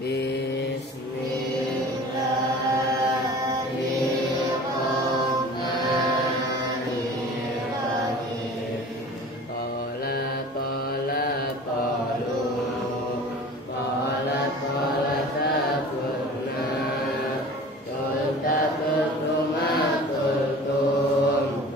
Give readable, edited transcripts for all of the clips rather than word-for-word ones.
Bismillahirrahmanirrahim. Qala qalu qala sabuna qultum ma qultum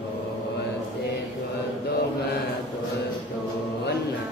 qultum ma qultunna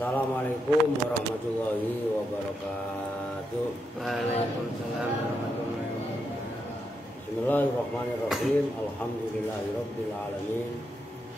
Assalamualaikum warahmatullahi wabarakatuh. Waalaikumsalam warahmatullahi wabarakatuh. Bismillahirrahmanirrahim. Alhamdulillahirabbil alamin.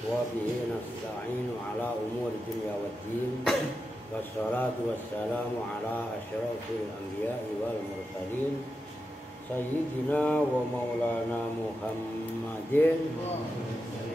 Wa bihi nasta'inu ala umuri dunya waddin. Wassalatu wassalamu ala asyrafil anbiya'i wal mursalin. Sayyidina wa maulana Muhammadin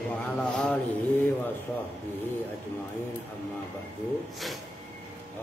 wa ala alihi wa sahbihi ajma'in, amma ba'du.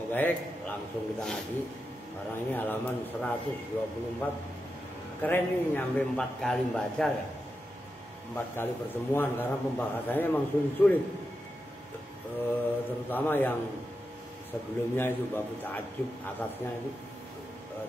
Baik, langsung kita ngaji. Sekarang ini halaman 124. Keren ini, nyampe 4 kali baca ya. 4 kali pertemuan karena pembahasannya memang sulit-sulit. Terutama yang sebelumnya itu bab ta'ajjub, atasnya itu.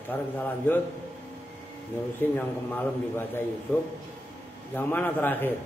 Sekarang kita lanjut nerusin yang kemarin dibaca Yusuf. Yang mana terakhir?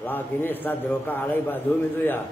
Lakin istadroka alai ba'dhum itu ya.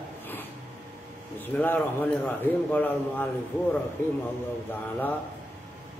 Bismillahirrahmanirrahim. Qala al-mu'allifu rahimahullahu ta'ala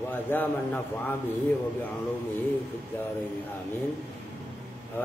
wa azaman naf'a bihi wa bi'ulumihi fid dharain amin.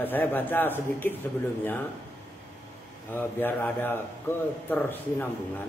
Saya baca sedikit sebelumnya biar ada ketersinambungan.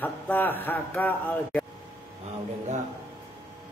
Hatta haka al-jannah. Udah enggak.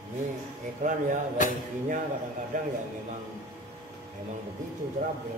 Ini iklan ya, wifi-nya kadang-kadang ya memang begitu terampil.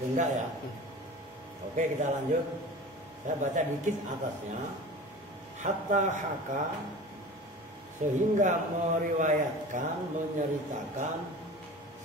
Udah enggak ya? Oke, kita lanjut. Saya baca dikit atasnya. Hatta haka, sehingga meriwayatkan, menyeritakan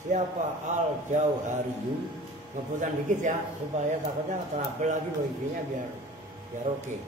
siapa al-Jauhariyu. Ngeputan dikit ya supaya takutnya terampil lagi wifi-nya biar oke.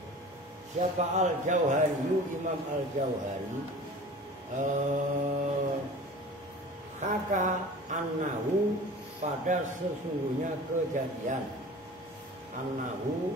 Siapa Al-Jauhari? Imam Al-Jauhari Haka annahu pada sesungguhnya kejadian. Annahu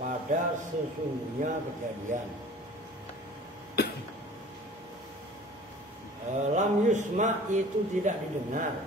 pada sesungguhnya kejadian. Lam yusma itu tidak didengar.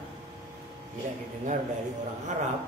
Tidak didengar dari orang Arab.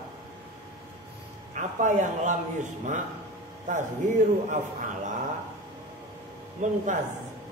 Apa yang lam yusma? Tazhiru af'ala,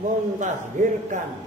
mentazhirkan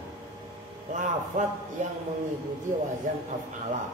lafaz yang mengikuti wazan af'ala.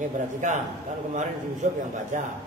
Ini perhatikan, kan kemarin si Yusuf yang baca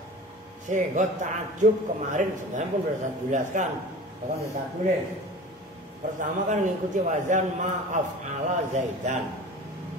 Segot ta'ajub kemarin sebenarnya pun sudah saya jelaskan. Bahkan saya tulis. Pertama kan mengikuti wazan ma'af'ala zaidan.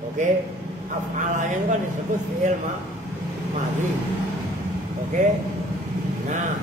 Oke, af'alanya itu kan disebut fi'il madhi. Oke. Nah,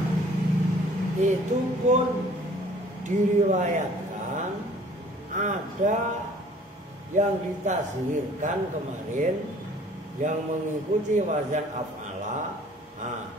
itu pun diriwayatkan ada yang ditazhirkan kemarin yang mengikuti wazan af'ala. Nah,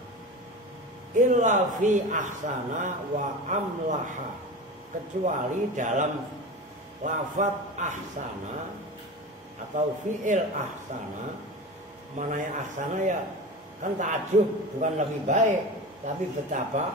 illa fi ahsana wa amlaha, kecuali dalam lafaz ahsana atau fi'il ahsana. Mana yang ahsana ya kan ta'ajub, bukan lebih baik, tapi betapa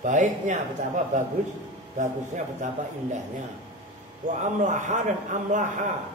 baiknya, betapa bagusnya, betapa indahnya. Wa amlaha dan amlaha.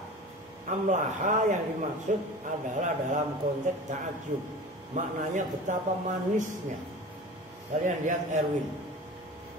Amlaha yang dimaksud adalah dalam konteks ta'ajub. Maknanya betapa manisnya. Kalian lihat Erwin.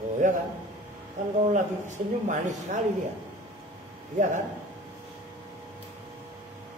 Oh ya kan? Kan kalau lagi senyum manis sekali dia. Iya kan?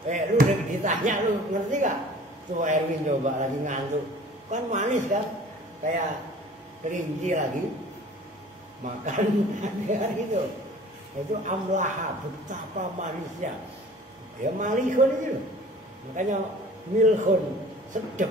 Lu ditanya lu ngerti gak? Tuh Erwin coba lagi ngantuk. Kan manis kan? Kayak kelinci lagi makan ya gitu. Itu amlaha, betapa manisnya. Ya malihun itu. Makanya milhun, sedep.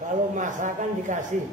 Kalau masakan dikasih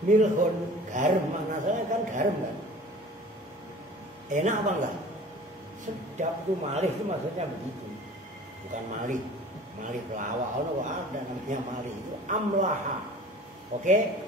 milhun, garam, mana salah kan garam kan. Enak apa enggak? Sedap tuh, malih itu maksudnya begitu. Bukan malih. Malih pelawak, ada namanya malih itu amlaha. Oke?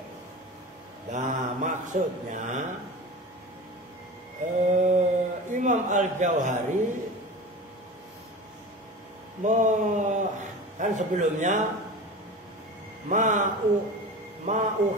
Nah, maksudnya Imam Al-Jauhari kan sebelumnya ma'u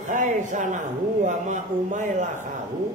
khaisanahu wa ma'u mailahahu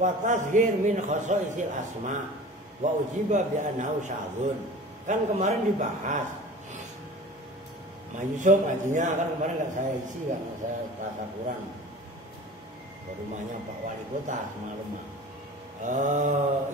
wa tazhir min khasaisil asma wa ujiba bi annahu syadzun. Kan kemarin dibahas Ma Yusuf ngajinya kan kemarin nggak saya isi karena saya rasa kurang ke rumahnya Pak Wali Kota semalam.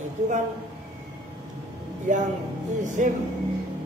Itu kan yang isim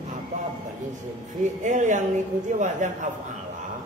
apa, bukan isim, fi'il yang mengikuti wazan af'ala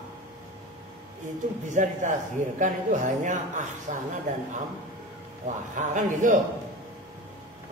itu bisa ditazhirkan itu hanya ahsana dan amlaha kan gitu.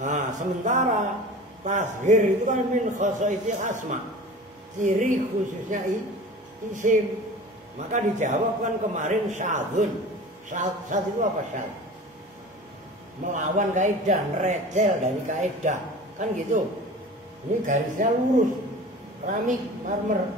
Nah, sementara tazhir itu kan min khasaisil asma, ciri khususnya isim. Maka dijawab kan kemarin syadzun. Syadz itu apa syadz? Melawan kaidah, recel dari kaidah. Kan gitu. Ini garisnya lurus, keramik, marmer.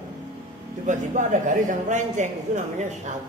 Tiba-tiba ada garis yang melenceng, itu namanya syadz.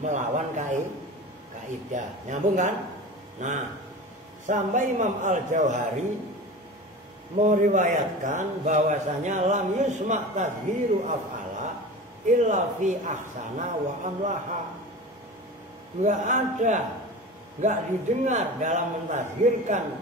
Melawan kaidah. Nyambung kan? Nah, sampai Imam Al-Jauhari meriwayatkan bahwasanya lam yusma' tazhiru af'ala illa fi ahsana wa amlaha. Enggak didengar dalam mentazhirkan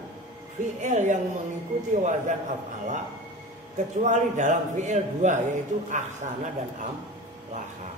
fi'il yang mengikuti wazan af'ala kecuali dalam fi'il dua, yaitu ahsana dan amlaha.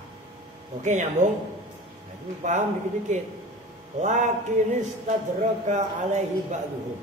Oke, nyambung? Nah, itu paham dikit-dikit. Lakin istadraka alaihi ba'duhum.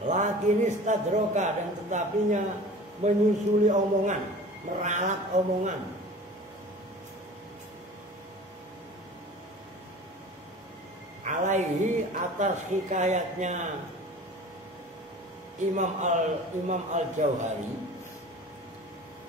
Lakin istadroka, dan tetapinya menyusuli omongan, meralat omongan. Alaihi, atas hikayatnya Imam Al-Jauhari.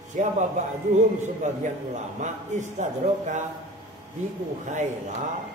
Siapa ba'duhum, sebagian ulama, istadroka bi uhaila,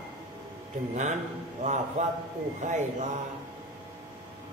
dengan lafaz uhaila.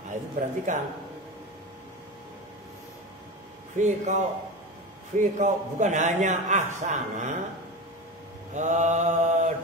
Nah, itu perhatikan. Fikau bukan hanya ahsana,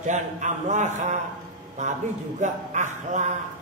dan amlaha, tapi juga akhla.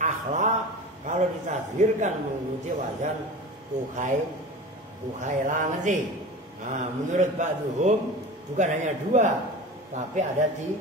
Akhla kalau ditafsirkan mengikuti wazan ukhaila ngerti. Nah, menurut ba'duhum bukan hanya 2, tapi ada 3.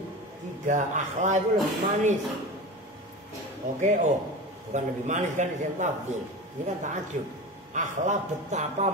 Akhla itu lebih manis. Oke, bukan lebih manis kan isim tafdil. Ini kan ta'ajub. Akhla betapa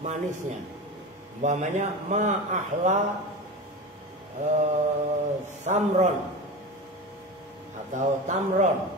manisnya. Umpamanya ma ahla samron atau tamron.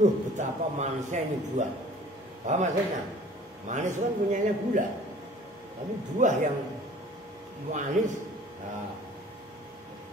Duh, betapa manisnya ini buah. Apa maksudnya? Manis kan punyanya gula. Tapi buah yang manis,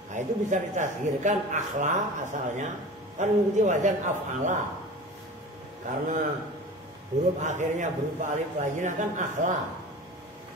nah itu bisa ditasghirkan akhla asalnya kan mengikuti wazan af'ala. Karena huruf akhirnya berupa alif lajnah kan akhla.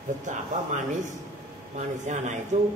Betapa manisnya. Nah itu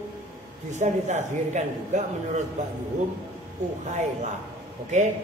bisa ditasghirkan juga menurut ba'duhum ukhaila. Oke?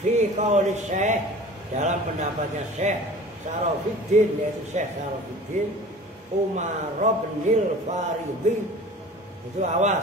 Fi qauli Syekh, dalam pendapatnya Syekh Syarafiddin, yaitu Syekh Syarafiddin Umar bin Faridhi. Itu awas,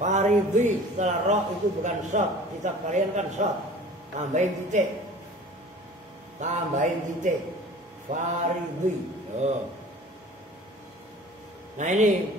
Faridhi setelah roh itu bukan shot. Kitab kalian kan shot, tambahin titik Faridhi. Nah ini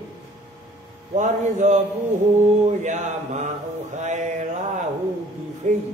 waridhabuhu ya ma'u khailahu bifi.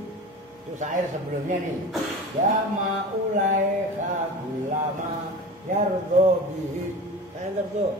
Itu syair sebelumnya nih. Ya ma'ulai khagulama yardho bihi. Enter tuh.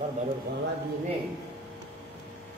Baru lagi nih.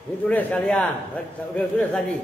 Ini tulis kalian. Udah tulis tadi.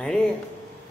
Nah ini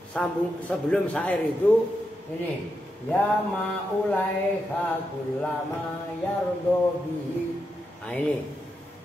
sambung sebelum syair itu ini. Ya ma'ulai khagulama yardho bihi. Nah ini.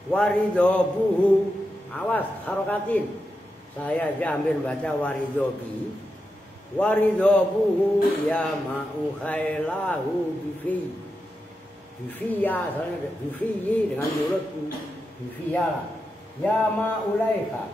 Waridhobuhu. Awas harokatin. Saya jambil baca waridhobi. Waridhobuhu ya ma'u khailahu bifi. Bifiya, soalnya bifiyi dengan mulutku. Bifiya. Ya ma'ulaika.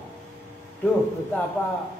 Duh, betapa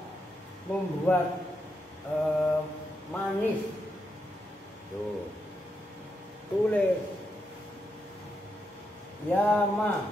membuat manis. Tuh. Tulis. Ya ma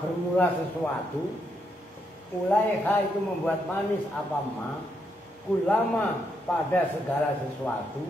bermula sesuatu. Ulaiha itu membuat manis apa ma. Ulama pada segala sesuatu.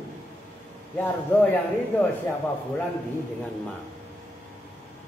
Yardho yang ridho siapa fulan di dengan ma.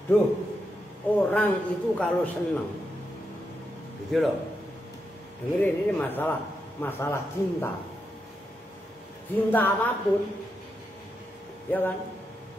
Duh, orang itu kalau senang, gitu loh. Dengerin, ini masalah cinta. Cinta apapun, ya kan?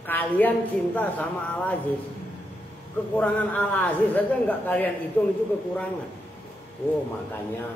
Kalian cinta sama Al-Aziz. Kekurangan Al-Aziz saja enggak kalian hitung itu kekurangan. Makanya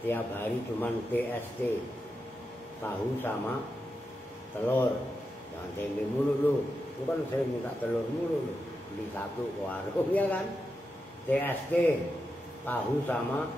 tiap hari cuman TST, tahu sama telur. Jangan tempe mulu lu. Lu kan sering minta telur mulu lu. Beli satu ke warung ya kan. TST, tahu sama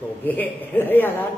toge ya kan.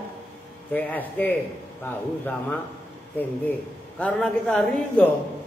TST, tahu sama tempe. Karena kita ridho,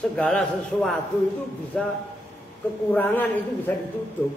segala sesuatu itu bisa, kekurangan itu bisa ditutup.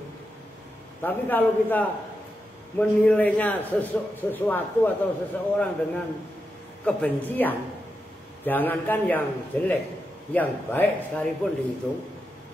Tapi kalau kita menilainya sesuatu atau seseorang dengan kebencian, jangankan yang jelek, yang baik sekalipun dihitung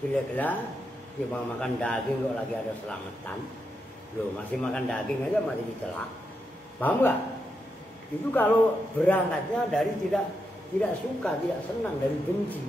jeleklah. Cuma makan daging kok lagi ada selamatan. Loh, masih makan daging aja masih dicela. Paham nggak? Itu kalau berangkatnya dari tidak suka, tidak senang, dari benci.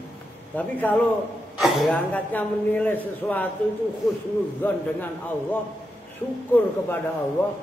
Tapi kalau berangkatnya menilai sesuatu itu husnudzon dengan Allah, syukur kepada Allah,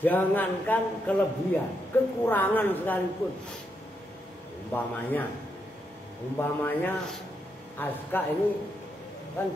jangankan kelebihan, kekurangan sekalipun. Umpamanya Aska ini kan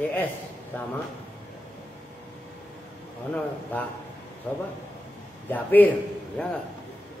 TS sama Pak Japir, ya gak?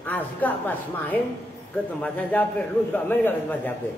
Aska pas main ke tempatnya Japir, lu suka main gak ke tempat Japir?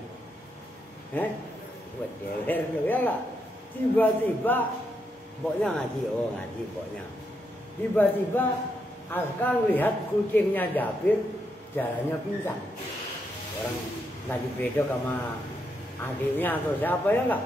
Buat jeler ya gak? Tiba-tiba mboknya ngaji, mboknya. Tiba-tiba Aska lihat kucingnya Japir jalannya pincang. Orang lagi bedok sama adiknya atau siapa ya enggak?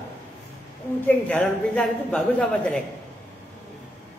Kucing jalan pincang itu bagus apa jelek?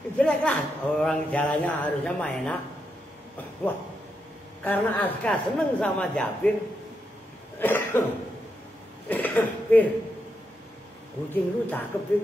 Jelek lah. Orang jalannya harusnya mah enak. Wah, karena Aska seneng sama Japir. Pir, Kucing itu cakep sih.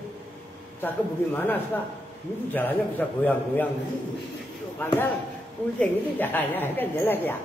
Cakep bagaimana Pak? Itu jalannya bisa goyang-goyang gitu. Padahal kucing itu jalannya kan jelek ya.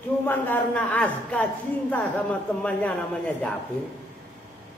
Cuman karena Aska cinta sama temannya namanya Jabir,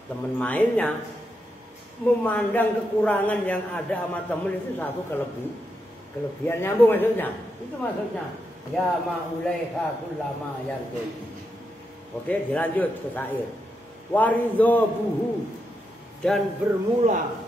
teman mainnya, memandang kekurangan yang ada sama temen itu satu kelebihan, nyambung maksudnya. Itu maksudnya. Ya ma'ulaiha kullama yardu. Oke, dilanjut ke syair. Waridhabuhu, dan bermula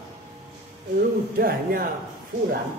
ludahnya Fulan.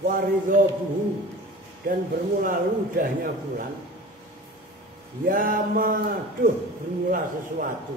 Waridhabuhu, dan bermula ludahnya Fulan. Ya maduh, bermula sesuatu.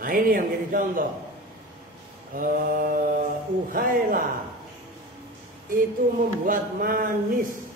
Nah ini yang jadi contoh. Uhaila itu membuat manis,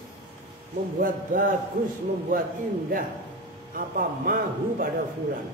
membuat bagus, membuat indah apa mahu pada Fulan.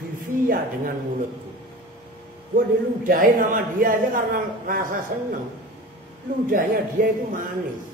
Bivia, dengan mulutku. Gue diludahin sama dia aja karena rasa seneng. Ludahnya dia itu manis.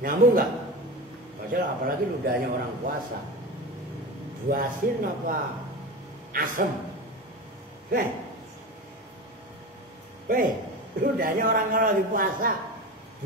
Nyambung nggak? Padahal apalagi ludahnya orang puasa. Buasin apa asem? Ludahnya orang kalau lagi puasa,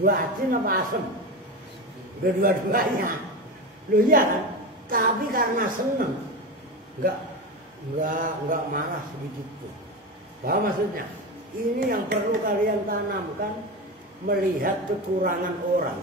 buasin apa asem? Dua-duanya. Lu iya kan? Tapi karena seneng, nggak marah sedikit pun. Paham maksudnya? Ini yang perlu kalian tanamkan, melihat kekurangan orang.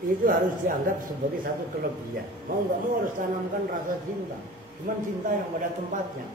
Itu harus dianggap sebagai satu kelebihan. Mau nggak mau harus tanamkan rasa cinta. Cuman cinta yang pada tempatnya.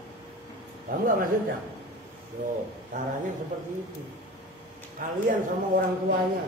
Paham nggak maksudnya? Loh, caranya seperti itu. Kalian sama orang tuanya,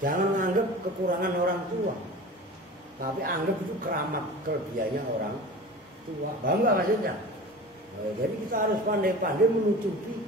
jangan anggap kekurangan orang tua, tapi anggap itu keramat kelebihannya orang tua. Paham nggak maksudnya? Nah, jadi kita harus pandai-pandai menutupi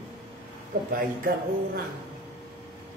kebaikan orang.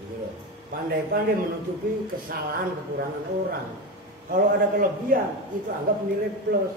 Gitu loh. Pandai-pandai menutupi kesalahan, kekurangan orang. Kalau ada kelebihan, itu anggap nilai plus.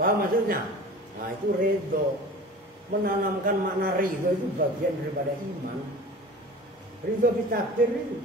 Paham maksudnya? Nah itu ridho. Menanamkan makna ridho itu bagian daripada iman. Ridho bitakdir itu.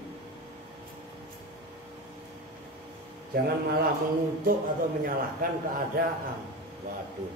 Jangan malah mengutuk atau menyalahkan keadaan. Waduh,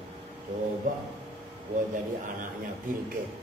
coba gua jadi anaknya Bill Gates.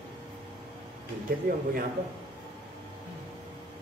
Bill Gates yang punya apa?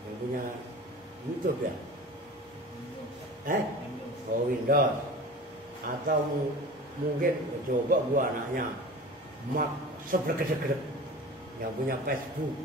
Yang punya YouTube ya? Oh Windows. Atau mungkin coba gua anaknya Mark Zuckerberg yang punya Facebook.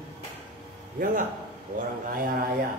Ya enggak? Orang kaya raya.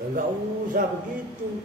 Ya enggak usah begitu.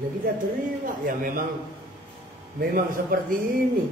Ya kita terima. Ya memang seperti ini.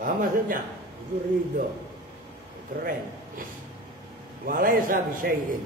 Paham maksudnya? Itu ridho. Keren. Walaysa bisyai'in.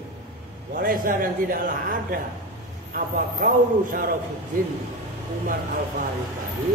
Walaysa, dan tidaklah ada apa kaulu Syarafuddin Umar Al-Farid tadi.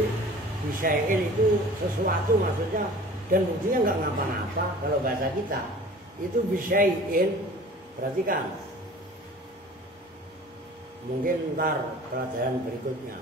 Bisyai'in itu sesuatu maksudnya, dan buktinya nggak ngapa-ngapa kalau bahasa kita. Itu bisyai'in, perhatikan. Mungkin ntar pelajaran berikutnya.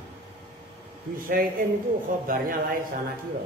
Bisyai'in itu khobarnya laisa nakiro.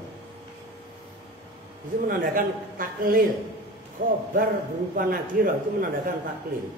Itu menandakan taklil. Khobar berupa nakiro itu menandakan taklil.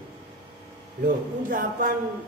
Loh, ucapan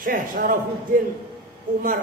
Syekh Syarafuddin Umar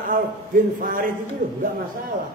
bin Farid itu loh, enggak masalah.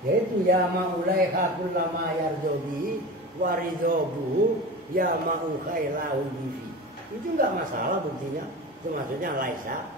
Yaitu ya ma'ulaiha kullama yardobi waridhobu ya ma'ukhailahu bifi. Itu enggak masalah buktinya. Itu maksudnya laisa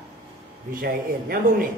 bisyai'in. Nyambung nih.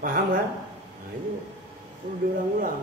Paham kan? Nah itu diulang-ulang.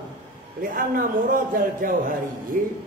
Li'anna muradal Jauhari,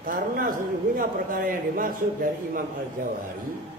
karena sesungguhnya perkara yang dimaksud dari Imam Al-Jauhari,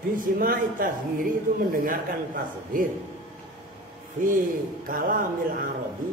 Bisima'i tasghiri itu mendengarkan tasghir fi kalamil Arabi,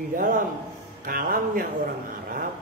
di dalam kalamnya orang Arab,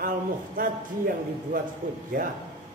al-muhtaji yang dibuat hujjah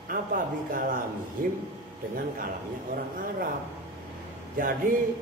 apa bi kalamihim, dengan kalamnya orang Arab. Jadi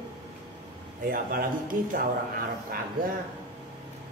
ya apalagi kita orang Arab kagak,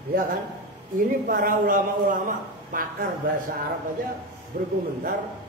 ya kan? Ini para ulama-ulama pakar bahasa Arab aja berkomentar.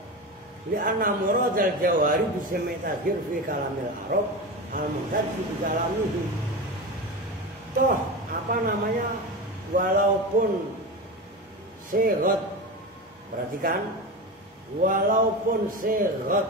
Li'anna muradal Jauhari bismi tasghir fi kalamil Arab al-muhtaji bi kalamihi. Toh apa namanya, walaupun sighat, perhatikan, walaupun sighat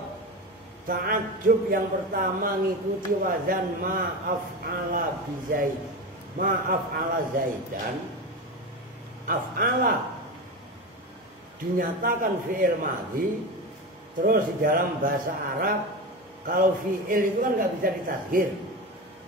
ta'ajjub yang pertama ngikuti wazan ma'af'ala bizaid, af'ala Zaidan, af'ala dinyatakan fi'il madhi. Terus di dalam bahasa Arab kalau fi'il itu kan nggak bisa ditasghir.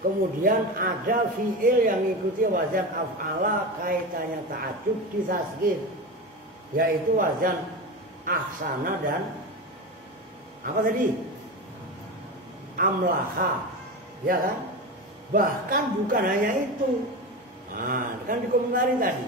Kemudian ada fi'il yang mengikuti wazan af'ala kaitannya ta'ajjub ditasghir, yaitu wazan ahsana dan apa tadi? Amlaha, ya kan? Bahkan bukan hanya itu. Nah, kan dikomentari tadi.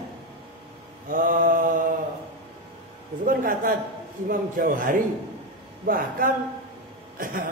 Itu kan kata Imam Jauhari. Bahkan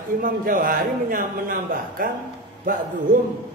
Imam Jauhari menambahkan ba'duhum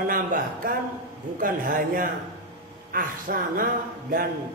menambahkan bukan hanya ahsana dan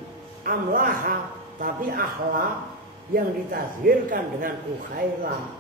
amlaha, tapi ahla yang ditashirkan dengan ukhaila.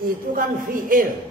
Itu kan fi'il,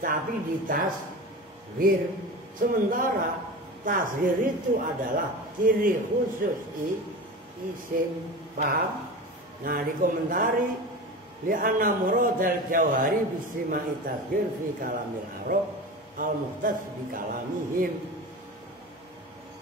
tapi ditashir. Sementara tashir itu adalah ciri khusus isim, paham? Nah, dikomentari li'anna muradal Jauhari bisima'i tashir fi kalamil Arab al-muhtas bi kalamihim.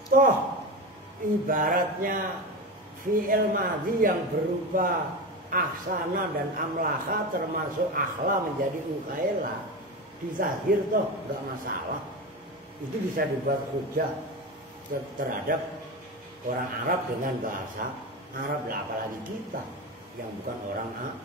Toh ibaratnya fi'il madhi yang berupa ahsana dan amlaha termasuk akhla menjadi ukaila ditashir toh enggak masalah. Itu bisa dibuat hujah terhadap orang Arab dengan bahasa Arab, lah apalagi kita yang bukan orang Arab.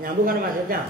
Nyambung kan maksudnya?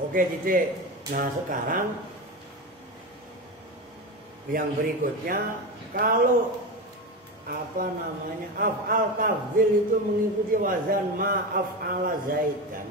Oke, titik. Nah, sekarang yang berikutnya, kalau af'al tafdhil itu mengikuti wazan af'ala Zaidan.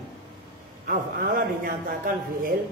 Af'ala dinyatakan fi'il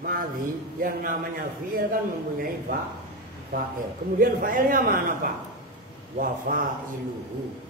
madhi, yang namanya fi'il kan mempunyai fa'il. Kemudian fa'ilnya mana, Pak? Wa fa'iluhu.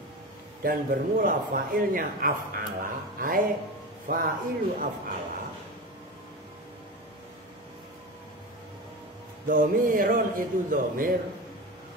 Dan bermula fa'ilnya af'ala, ay fa'ilu af'ala. Domirun itu domir,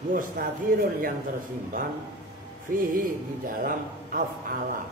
mustafirun yang tersimpan, fihi di dalam af'ala.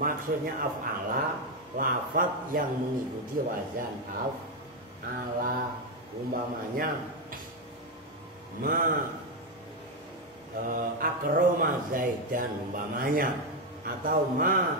Maksudnya af'ala, lafaz yang mengikuti wazan af'ala. Umpamanya akroma Zaidan umpamanya, atau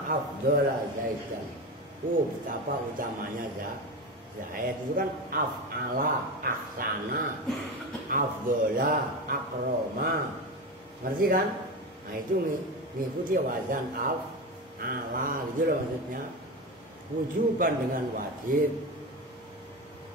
afdola Zaidan. Betapa utamanya Zaid itu kan af'ala, ahsana, afdola, akroma. Ngerti kan? Nah, itu mengikuti wazan af'ala, gitu loh maksudnya. Wujuban dengan wajib.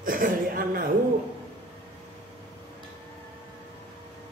Li'annahu,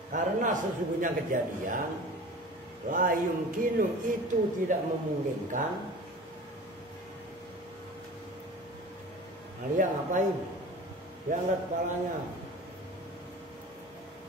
karena sesungguhnya kejadian la yumkinu itu tidak memungkinkan. Alia ngapain? Dia angkat kepalanya.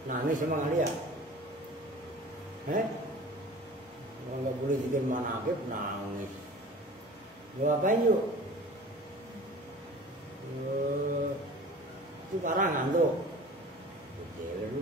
Nangis emang Alia? Kalau nggak boleh bikin manakib nangis. Lu ngapain yuk? Itu karangan tuh.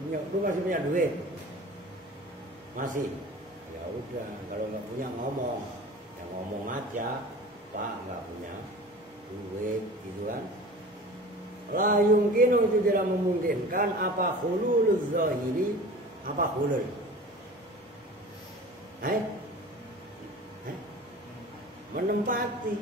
Lu masih punya duit? Masih? Ya udah, kalau nggak punya ngomong. Ya ngomong aja, Pak nggak punya duit, gitu kan? La yumkinu itu tidak memungkinkan. Apa hulul zahiri? Apa hulul? Menempati.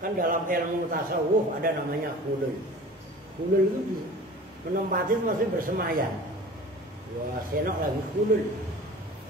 Kan dalam ilmu tasawuf ada namanya hulul. Hulul itu menempati masih bersemayam. Wah, senok lagi hulul,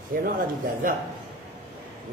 senok lagi jazab,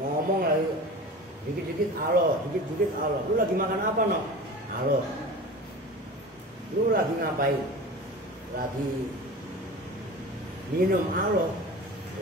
ngomong lagi dikit-dikit Allah, dikit-dikit Allah. Lu lagi makan apa, no? Allah. Lu lagi ngapain? Lagi minum Allah.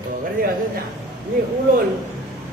Oh, ngerti maksudnya? Ini hulul.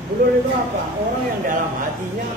Hulul itu apa? Orang yang dalam hatinya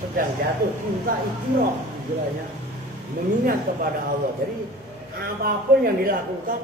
sedang jatuh cinta ikhtiroh, istilahnya mengingat kepada Allah. Jadi apapun yang dilakukan,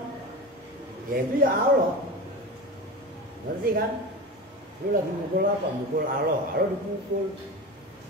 yaitu ya Allah. Ngerti kan? Lu lagi mukul apa? Mukul Allah. Allah dipukul.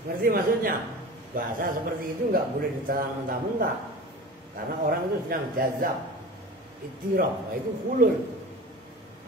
Ngerti maksudnya? Bahasa seperti itu nggak boleh ditelan mentah-mentah. Karena orang itu sedang jazab, ittiraf, itu hulul.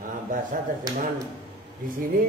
Nah, bahasa terjemahan di sini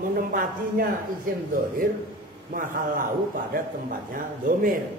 menempatinya isim dhohir mahallahu pada tempatnya domir.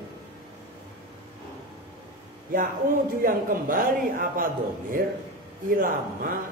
Ya'udu yang kembali apa domir ilama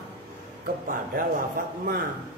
kepada lafaz ma.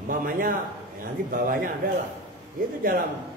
Umpamanya nanti bawahnya adalah itu dalam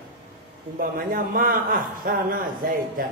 umpamanya ma ahsana zaidan.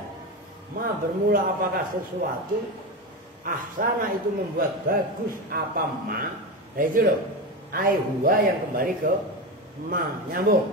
Ma bermula apakah sesuatu, ahsana itu membuat bagus apa ma. Nah itu loh, ai huwa yang kembali ke ma, nyambung.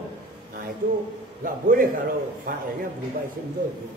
Nah itu nggak boleh kalau fa'ilnya berupa isim dhamir.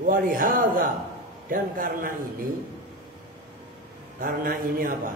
Walihadza, dan karena ini apa?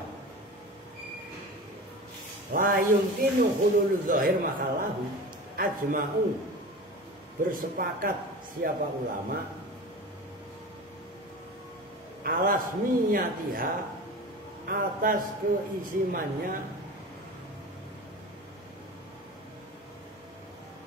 La yumkinu hulul zahir makalahu ajma'u, bersepakat siapa ulama alasmiyatiha, atas keisimannya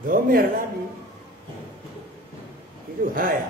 domir tadi itu ha ya.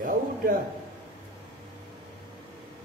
Ya udah,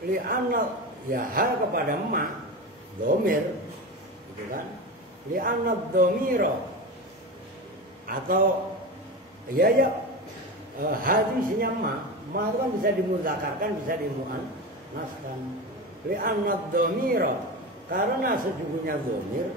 li'anna ya ha kepada ma domir, gitu kan? Li'anna domiro atau ya ha itu isinya ma itu kan bisa dimudzakarkan, bisa dimuannaskan. Li'anna domiro, karena sesungguhnya domir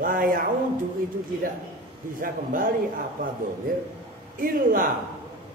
la ya'udu itu tidak bisa kembali apa domir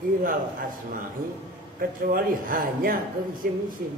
ilal asma'i, kecuali hanya ke isim-isim.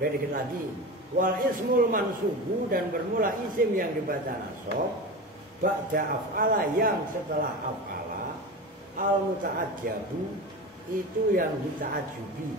Dikit lagi, wal ismul mansubu, dan bermula isim yang dibaca nasab ba'da af'ala, yang setelah af'ala, al muta'ajjabu itu yang dita'ajubi,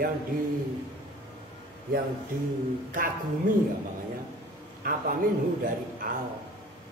yang dikagumi ya, makanya apa minhu dari al,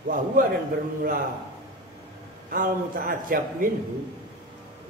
wahua, dan bermula al muta'ajjab minhu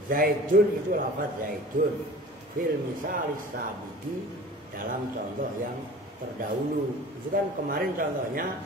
zaidun, itu lafaz zaidun fil misalis sabiki, dalam contoh yang terdahulu. Itu kan kemarin contohnya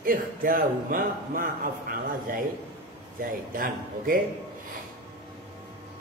ikhdahuma ma af'ala zaidan. Oke?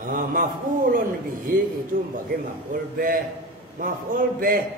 Maf'ulun bihi itu bagi maf'ul bih. Maf'ul bih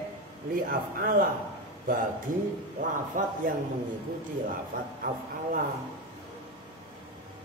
li af'ala, bagi lafaz yang mengikuti lafaz af'ala.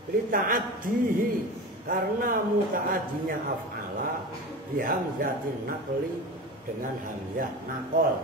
Li ta'addihi, karena muta'addinya af'ala bi hamzatin naqli, dengan hamzah naqol,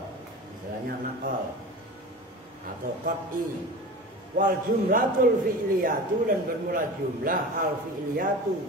istilahnya naqol atau qat'i. Wal jumlatul fi'liyatu, dan bermula jumlah al fi'liyatu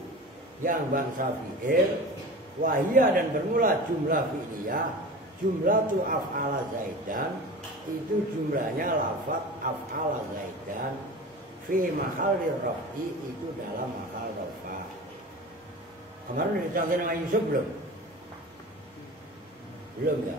yang bangsa fi'il, wahia, dan bermula jumlah fi'liyah jumlatu af'ala zaidan, itu jumlahnya lafaz af'ala zaidan fi mahallir raf'i, itu dalam mahal rafa. Kemarin dicontohin sama Yusuf belum? Belum ya?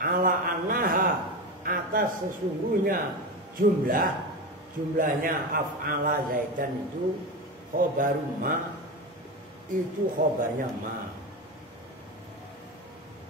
Ala annaha, atas sesungguhnya jumlahnya af'ala zaidan itu khobaru ma, itu khobarnya ma.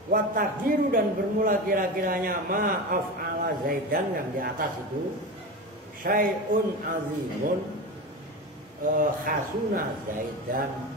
Wa takdiru, dan bermula kira-kiranya ma af'ala zaidan yang di atas itu syai'un azimun khasuna zaidan.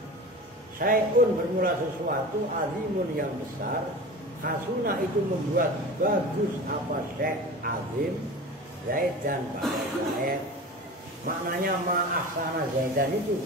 Syai'un bermula sesuatu, azimun yang besar, khasuna itu membuat bagus apa syai' azim, zaidan pada zaid. Maknanya ma ahsana zaidan itu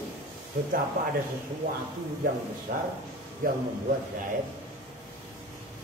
betapa ada sesuatu yang besar yang membuat zaid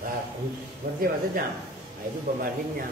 bagus. Ngerti maksudnya? Nah itu pembandingnya.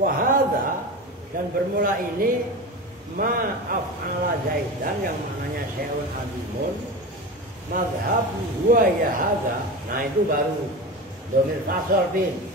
Wahada, dan bermula ini ma af'ala zaidan yang maknanya syai'un azimun, madhab huwa ya hadza. Nah itu baru domir fasol bin.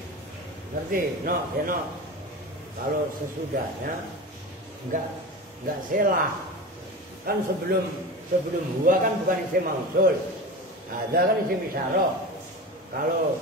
Ngerti? No, ya no. Kalau sesudahnya enggak selah. Kan sebelum huwa kan bukan isim mausul. Ada kan isim isyarah. Kalau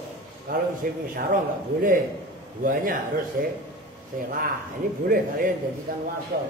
isim isyarah enggak boleh. Huwanya harus selah. Ini boleh kalian jadikan wasol.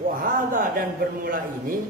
Wahada, dan bermula ini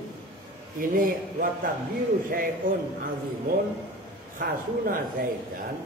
watakbiru syai'un azimun khasuna zaidan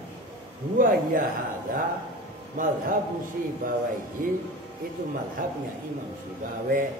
huwa ya hadza madhabu Sibawaihi, itu madhabnya Imam Sibawi.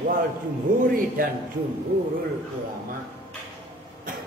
Wal jumhuri, dan jumhurul ulama,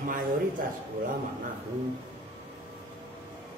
mayoritas ulama nahwu.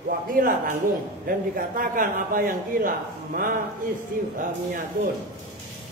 Wakila, tanggung, dan dikatakan apa yang kila ma istifhamiyatun,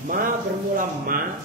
Ma bermula ma,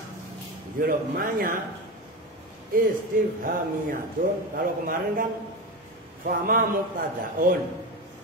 juruk ma-nya istifhamiyatun. Kalau kemarin kan fama mubtadaun,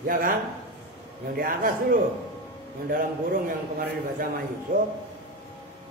ya kan? Yang di atas dulu, yang dalam kurung yang kemarin dibaca sama Yusuf.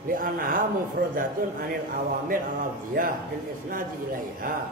Li annaha mufradatun anil awamil al-ardiyah bil isnadi ilaiha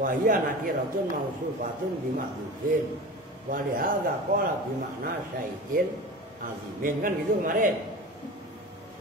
wa hiya nakiratun mausufatun bimahdhufin wa li hadza qala bi makna syai'in azimin, kan gitu kemarin.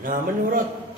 Nah, menurut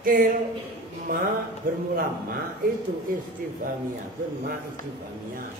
Kil, ma bermula ma itu istifhamiyatun, ma istifhamiyah.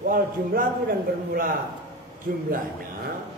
Wal jumlah itu dan bermula jumlahnya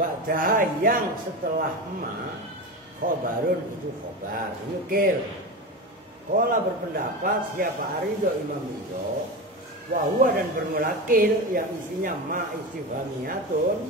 ba'daha yang setelah ma khobarun itu khobar. Ini Kil. Kola berpendapat siapa Arido Imam Ridho wahwa dan bermula Kil yang isinya ma istifhamiyatun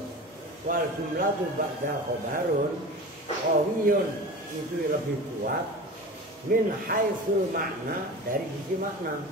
wal jumlatu ba'da khobarun qawiyun itu lebih kuat min haitsul makna dari sisi makna.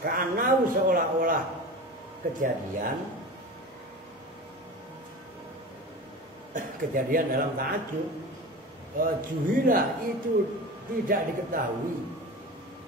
Karena seolah-olah kejadian dalam ta'ajub, juhila itu tidak diketahui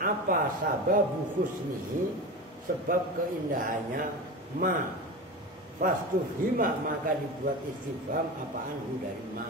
apa sababu husnihi, sebab keindahannya ma fastufhima, maka dibuat istifham apaan dari ma.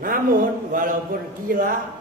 Namun walaupun kila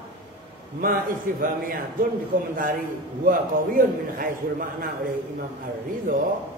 ma istifhamiyatun dikomentari wa qawiyun min haitsul makna oleh Imam Ar-Ridho,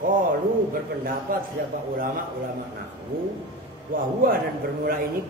qalu berpendapat siapa ulama nahwu wahwa dan bermula ini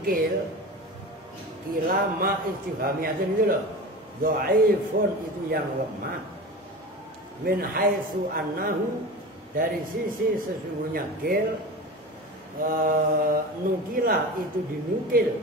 kila ma istifhamiyatun itu loh, dhaifun itu yang lemah, min haitsu annahu dari sisi sesungguhnya kil nukila itu dinukil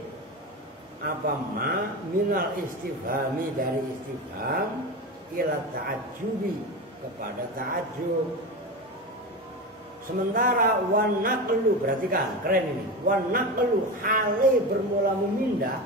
apa ma minal istifhami dari istifham ila ta'ajjubi kepada ta'ajjub. Sementara wan naqlu, berarti kan keren ini, wan naqlu hale bermula memindah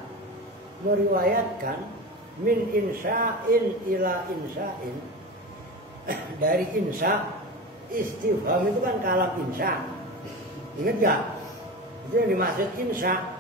meriwayatkan min insya'in ila insya'in dari insya. Istifham itu kan kalam insya, ingat gak? Itu yang dimaksud insya.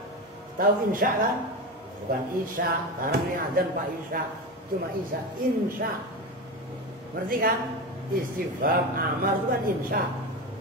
Tahu insya kan? Bukan Isa, sekarang ini adzan Pak Isa, cuma Isa, insya. Ngerti kan? Istifham amar itu kan insya,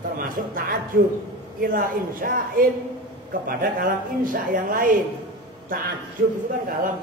termasuk ta'ajub ila insya'in kepada kalam insya yang lain. Ta'ajub itu kan kalam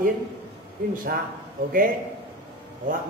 insya. Oke?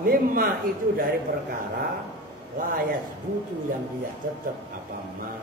Mimma itu dari perkara layas butuh yang tidak tetap apa ma.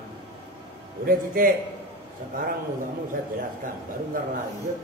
Udah titik. Sekarang kamu saya jelaskan, baru ntar lanjut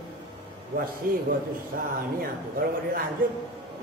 wasiqatus tsaniyah. Kalau mau dilanjut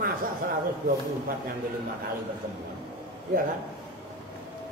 masa 124 yang 5 kali pertemuan, iya kan?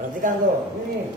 Perhatikan tuh, ini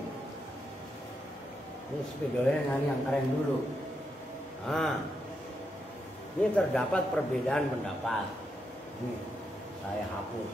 spidolnya nyanyi yang keren dulu. Nah, ini terdapat perbedaan pendapat. Ini saya hapus.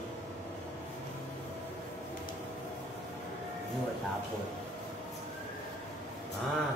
Ini hapus. Nah,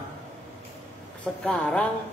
sekarang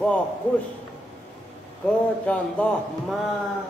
fokus ke contoh ma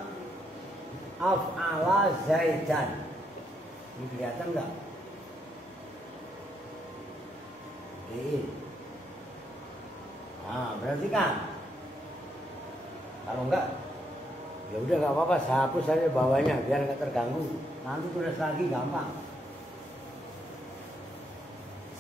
af'ala zaidan. Ini kelihatan enggak? Ini. Nah, berarti kan kalau enggak ya udah enggak apa-apa, saya hapus saja bawahnya biar enggak terganggu. Nanti tulis lagi gampang.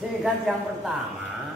Sikat yang pertama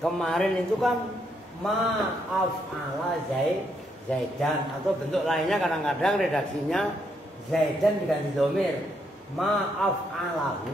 kemarin itu kan ma'af ala zaidan, atau bentuk lainnya kadang-kadang redaksinya zaidan diganti domir ma'af alahu.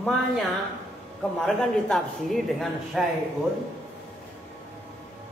Ma-nya kemarin kan ditafsiri dengan syai'un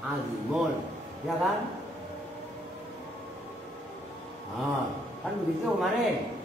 azimun, ya kan? Nah, kan begitu kemarin.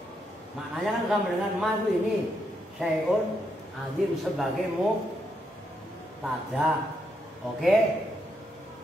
Maknanya kan sama dengan ma itu ini syai'un azim sebagai mubtada. Oke?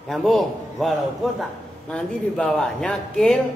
Nyambung. Walaupun tak, nanti di bawahnya kil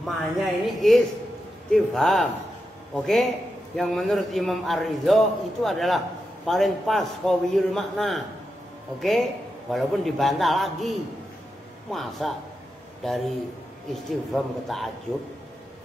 ma-nya ini istifham. Oke? Yang menurut Imam Ar-Ridho itu adalah paling pas qawiyul makna. Oke? Walaupun dibantah lagi. Masa dari istifham ke ta'ajub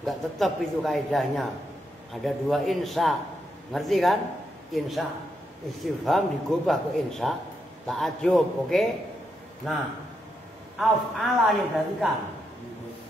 enggak tetap itu kaidahnya. Ada dua insya. Ngerti kan? Insya istifham digubah ke insya, ta'ajub, oke? Nah, af'ala ini perhatikan.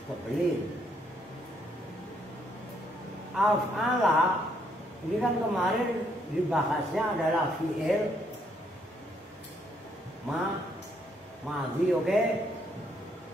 Kebelin. Af'ala ini kan kemarin dibahasnya adalah fi'il madhi, oke?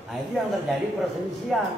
Nah, itu yang terjadi perselisihan.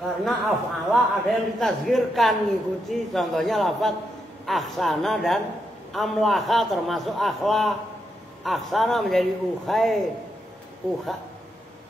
Karena af'ala ada yang ditasghirkan, ngikuti contohnya lafaz ahsana dan amlaha termasuk akhlak. Ahsana menjadi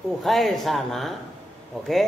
ukhay sana, oke?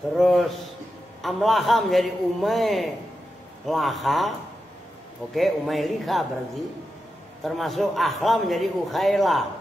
Terus amlaha menjadi laha, oke? Liha berarti termasuk akhla menjadi ukhayla,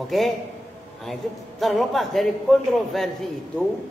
oke? Nah, itu terlepas dari kontroversi itu,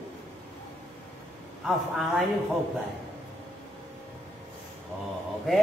af'ala ini khobar. Oh, oke?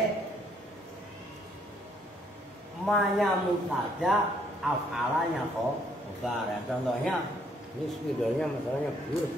Ma-nya mubtada, af'alanya khobar. Ya, contohnya, ini spidolnya masalahnya buruk.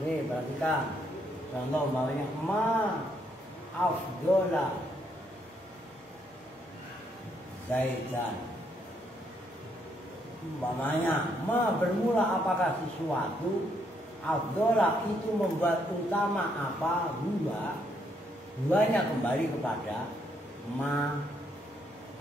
Nih, perhatikan. Contoh umpamanya ma afdola Zaidan. Umpamanya ma bermula apakah sesuatu, afdola itu membuat utama apa, huanya kembali kepada ma.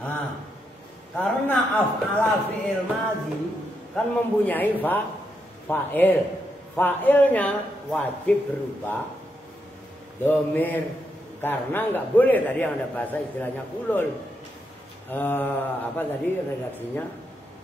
Nah, karena af'ala fi'il madhi kan mempunyai fa'il. Fa'ilnya wajib berupa domir, karena nggak boleh tadi yang ada bahasa istilahnya kulul. Apa tadi redaksinya?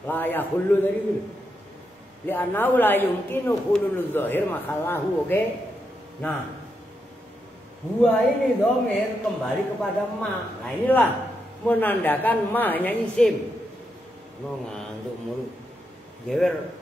La yahullu tadi itu. Li'annahu la yumkinu hulul dzahir mahallahu, oke? Nah, huwa ini domir kembali kepada ma. Nah, inilah menandakan ma hanya isim. Mau ngantuk mulu. Gewer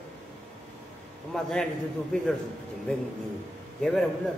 matanya ditutupi terus jembeng begini. Jewer yang benar.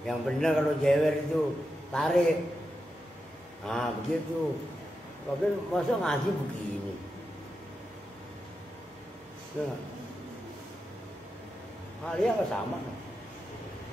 Yang benar kalau jewer itu tarik. Nah begitu. Tapi masa ngaji begini. Nah, Alia apa sama?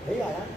Iya kan?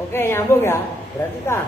Oke, nyambung ya. Berarti kan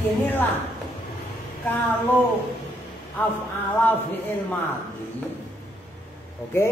inilah kalau af'ala fi'il madhi, oke?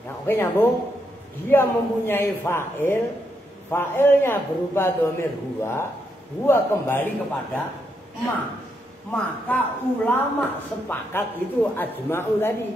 Ya, oke nyambung. Dia mempunyai fa'il, fa'ilnya berupa domir huwa kembali kepada ma. Maka ulama sepakat itu ajma'u tadi.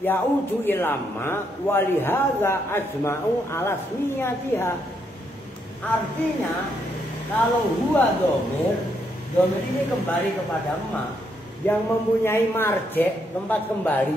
Ya'udu ilama walihaza ajma'u ala smiyatiha. Artinya kalau huwa domir ini kembali kepada ma, yang mempunyai marjek, tempat kembali,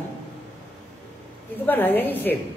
itu kan hanya isim.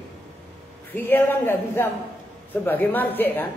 Fi'il kan nggak bisa sebagai marjek kan?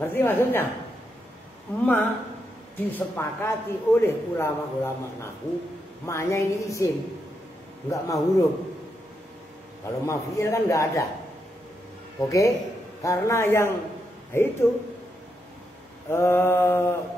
Ngerti maksudnya? Ma disepakati oleh ulama-ulama nahwu, ma-nya ini isim, nggak ma huruf. Kalau ma fi'il kan nggak ada. Oke? Karena yang itu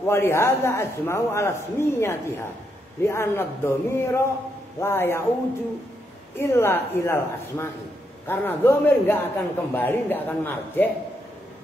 walihada asma'u ala smiyatiha li'anna ad-dhamira la ya'udu illa ilal asma'i. Karena dhamir enggak akan kembali, enggak akan marjek,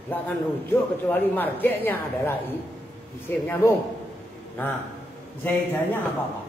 enggak akan rujuk kecuali marjeknya adalah isim. Nyambung. Nah, zaidannya apa, Pak?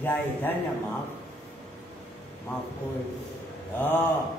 Zaidannya maf'ul. Ya.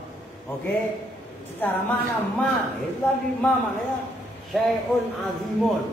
Oke. Secara makna ma, itu tadi ma maknanya syai'un azimun.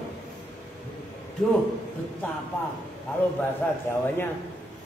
Duh, betapa. Kalau bahasa Jawanya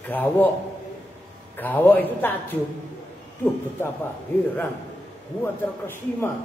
gawok. Gawok itu takjub. Duh, betapa heran. Gua terkesima.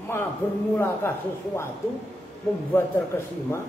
Ma bermulakah sesuatu membuat terkesima?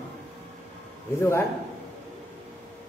Itu kan?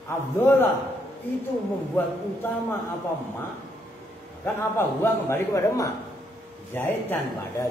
Abdullah itu membuat utama apa ma? Kan apa huwa kembali kepada ma? Zaid dan pada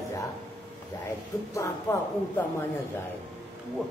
Zaid. Betapa utamanya Zaid. Wah,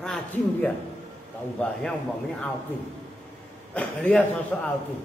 rajin dia. Tambahnya umpamanya Alpin. Lihat sosok Alpin.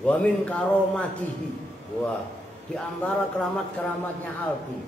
Wa min karomatihi. Wah, di antara keramat-keramatnya Alpin,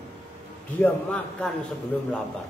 dia makan sebelum lapar.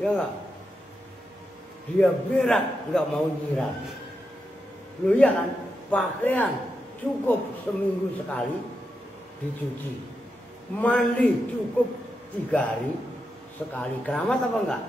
Ya enggak? Dia berak, enggak mau nyiram. Lu ya kan? Pakaian cukup seminggu sekali dicuci. Mandi cukup 3 hari sekali. Keramat apa enggak?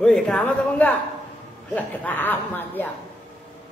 Woi, keramat apa enggak? Lah keramat ya.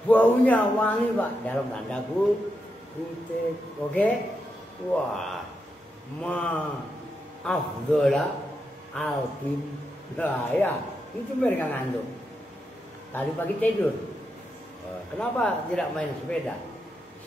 Baunya wangi Pak, dalam tanda kutip. Oke? Wah, afdhola alfin. Nah ya, itu mereka ngantuk. Tadi pagi tidur. Kenapa tidak main sepeda?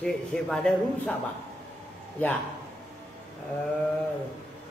Sepeda rusak Pak. Ya,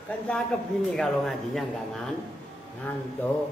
kan cakep gini kalau ngajinya nggak ngantuk.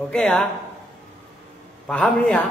Oke ya, paham nih ya?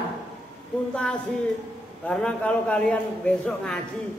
Tuntasi. Karena kalau kalian besok ngaji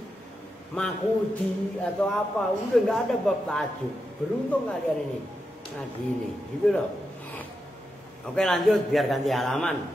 makudi atau apa, udah nggak ada bab tajuk. Beruntung kalian ini ngaji ini, gitu loh. Oke lanjut, biar ganti halaman.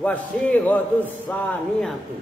Wasighatus saniyatu,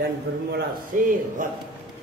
dan bermula sighat.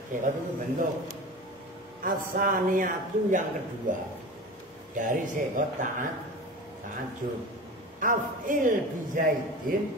Sighat itu bentuk as-saniyatu yang kedua dari sighat ta'ajjub. Af'il bizaidin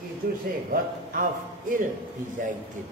itu sighat af'il bizaidin.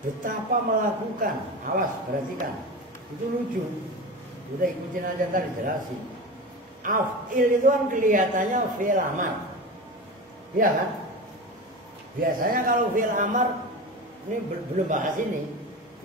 Betapa melakukan, awas perhatikan, itu lucu. Udah ikutin aja ntar dijelasin. Af'il itu kan kelihatannya fi'il amar, iya kan? Biasanya kalau fi'il amar, ini belum bahas ini.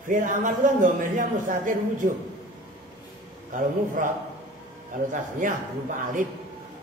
Fi'il amar itu kan domainnya mustatir wujud. Kalau mufrad, kalau tasniyah berupa alif,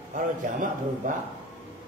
kalau jamak berupa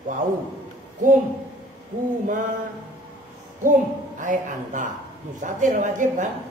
wawu. Kum, kuma, kum, ay anta. Mustatir wajib kan?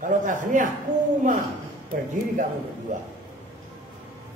Kalau tasniyah kuma, berdiri kamu berdua.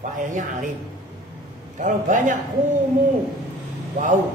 Fa'ilnya alif. Kalau banyak kumu, wow.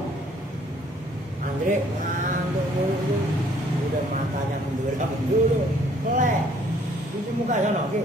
Andre ngantuk mulu, udah matanya mendura, melek. Cuci muka sana, oke?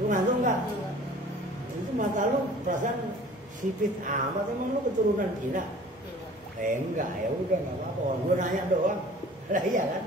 Lu ngantuk enggak? Itu mata lu perasaan sipit amat, emang lu keturunan Cina? Enggak, ya udah nggak apa-apa. Gue nanya doang, lah iya kan?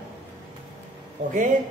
Oke?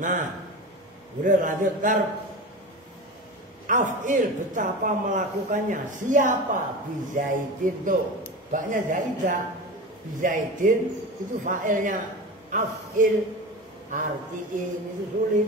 Nah, udah lanjut tar. Af'il betapa melakukannya. Siapa? Bizaidin tuh. Baknya zaidah. Bizaidin itu fa'ilnya af'il. Artiin itu sulit.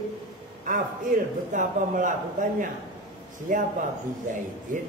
Af'il betapa melakukannya. Siapa? Bizaidin.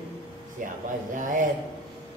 Siapa Zaid?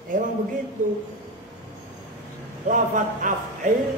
Emang begitu. Lafaz af'il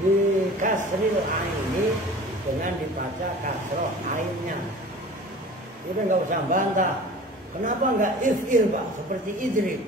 di kasril aini dengan dibaca kasroh ainnya. Udah nggak usah bantah. Kenapa nggak if'il Pak? Seperti idrib.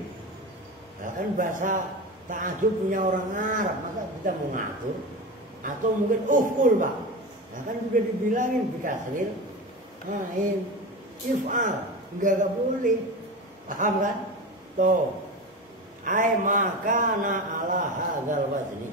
Nah, kan bahasa ta'ajub punya orang Arab. Masa kita mau ngatur? Atau mungkin uf'ul Pak. Nah kan sudah dibilangin bikasril ain if'al. Nggak boleh. Paham kan? Tuh. Ai makana ala hadzal wazni.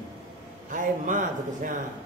Ai ma tulisnya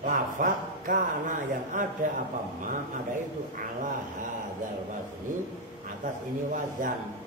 lafaz kana yang ada apa ma ada itu ala hadzal wazni atas ini wazan.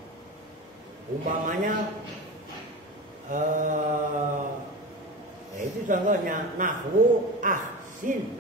Umpamanya itu contohnya nahwu ahsin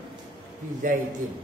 bizaidin.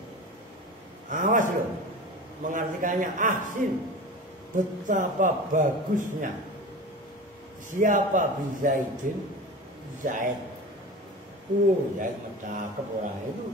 Awas loh, mengartikannya ahsin, betapa bagusnya. Siapa bizaidin? Zaid. Zaid cakep orang itu.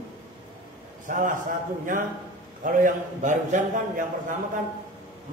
Salah satunya kalau yang barusan kan yang pertama kan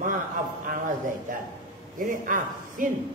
maaf ala Zaidan. Ini ahsin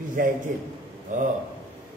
bizaidin. Oh,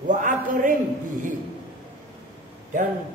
wa akrim bihi. Dan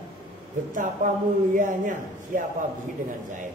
betapa mulianya siapa bihi dengan Zaid.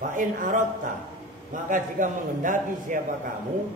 Fa in aratta, maka jika menghendaki siapa kamu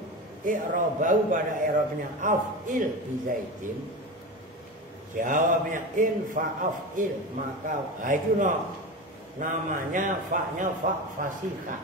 i'rabau pada i'rabnya af'il bizaidin, jawabnya in fa'af'il, maka itu namanya fa'nya fa' fasikah.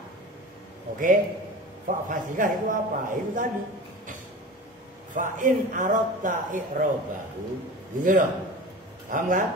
Oke? Fa' fasikah itu apa? Itu tadi fa'in aratta i'rabahu, gitu loh. Paham kan?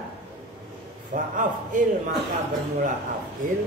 Fa'af'il maka bermula af'il,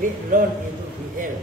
fi'lun itu fi'il,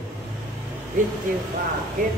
bittifakin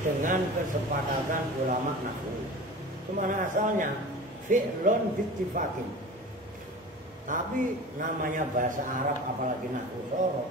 dengan kesepakatan ulama nahwu. Kemana asalnya? Fi'lun bittifakin. Tapi namanya bahasa Arab apalagi nahwu sorof,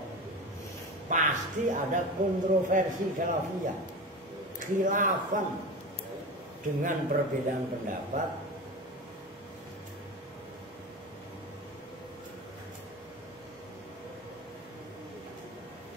pasti ada kontroversi khilafiyah, khilafan dengan perbedaan pendapat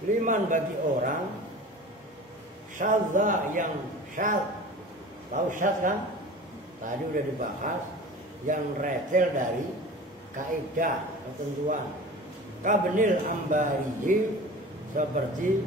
liman bagi orang syadza yang syad. Tahu syad kan? Tadi udah dibahas yang recel dari kaidah ketentuan. Kabnil Ambari seperti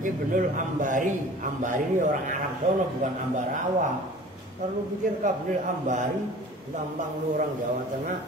Ibnul Ambari. Ambari ini orang Arab sono bukan Ambarawa. Kalau pikir Kabnil Ambari tentang lu orang Jawa Tengah,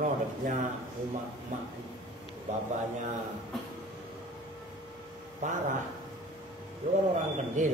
no dekatnya rumah bapaknya parah. Lu kan orang Kendil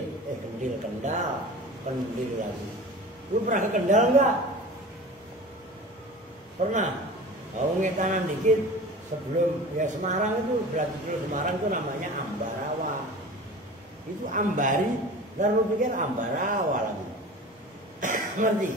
lagi. Lu pernah ke Kendal enggak? Pernah. Kalau ngetanan dikit sebelum ya Semarang itu berarti Semarang itu namanya Ambarawa. Itu Ambari, dan lu pikir Ambarawa lagi. Ngerti?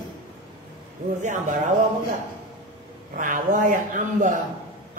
Ngerti Ambarawa apa enggak? Rawa yang amba.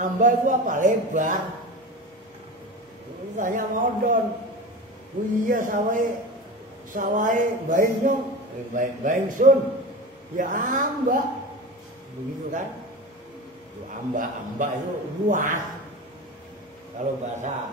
Amba itu apa? Lebar. Itu tanya modon. Oh iya sawai baik sun. Ya amba. Begitu kan? Itu amba itu luas. Kalau bahasa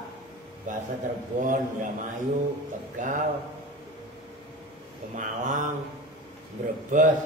Cirebon, Indramayu, Tegal, Pemalang, Brebes,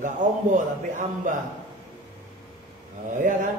enggak ombo tapi amba. Oh iya kan?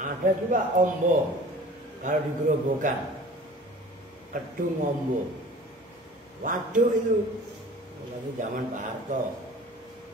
Ada juga ombo kalau di Grobogan, Kedung ombo. Waduh itu zaman Pak Harto.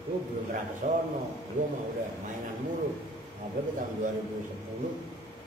Lu belum pernah ke sono, lu mah udah mainan mulu. Sampai ke tahun 2010,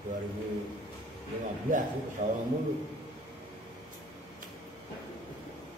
2015 itu ke sono mulu.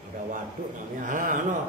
Ada waduk namanya,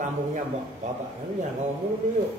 kampungnya bapak. Lu jangan ngomong mulu yuk.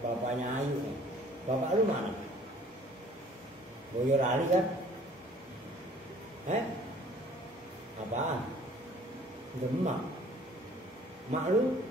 Bapaknya Ayu. Bapak lu mana? Boyolali kan? Apaan? Demak. Mak lu?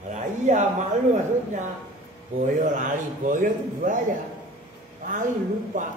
Lah iya, mak lu maksudnya. Boyolali, Boyo itu buaya. Lali lupa.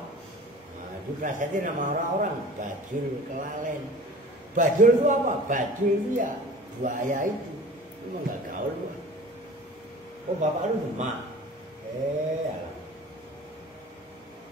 Nah, itu prasetya nama orang-orang. Bajul kelalen. Bajul itu apa? Bajul itu ya buaya itu. Emang gak gaul lu. Oh bapak lu Demak. Alah.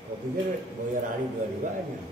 Kau pikir Boyolali dua-duanya.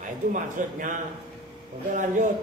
Nah itu maksudnya. Oke lanjut.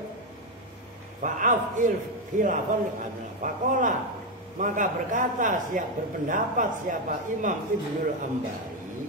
Fa'af'il khilafan liqadna. Faqala, maka berkata berpendapat siapa Imam Ibnul Ambari,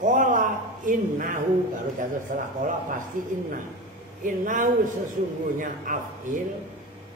qala innahu, kalau jatuh setelah qala pasti innahu sesungguhnya af'il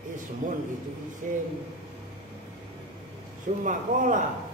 ismun itu isim. Summa qala,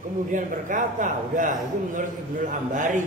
kemudian berkata, udah itu menurut Ibnul Ambari.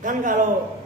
Kan kalau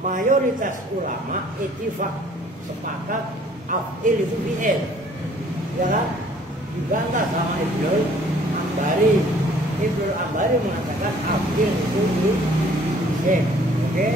mayoritas ulama ittifaq sepakat af'il itu fi'il. Ya kan? Dibantah sama Ibnul Ambari. Ibnul Ambari mengatakan af'il itu isim. Oke?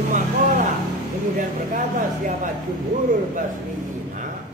Umakola kemudian berkata siapa jumhurul basriyina.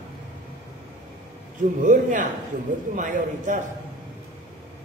Jumhur itu mayoritas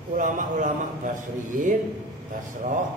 ulama-ulama basriyin, Basroh,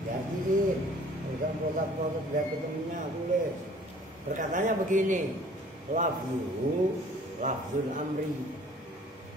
gantiin, bukan potat-potat biar ketemunya tulis. Berkatanya begini, lafzul amri.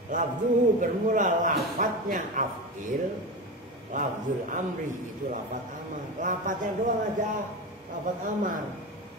Lafzuhu bermula lafadznya af'il, lafzul amri itu lafadz amar. Lafadznya doang aja, lafadz amar.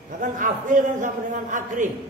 Nah kan af'il kan sama dengan akrim.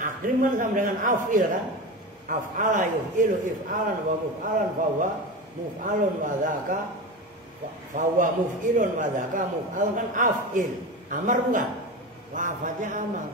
Akrim kan sama dengan af'il kan. Af'ala yuf'ilu if'alan wa muf'alan fahuwa muf'alun wa dzaka fahuwa muf'ilun wa dzaka muf'alun kan af'il. Amar bukan? Lafadznya amar.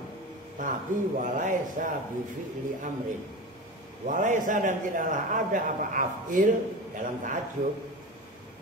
Tapi walaisa bi fi'li amrin. Walaisa dan tidaklah ada apa af'il dalam ta'ajjub.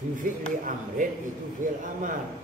Bi fi'li amrin itu fi'il amar.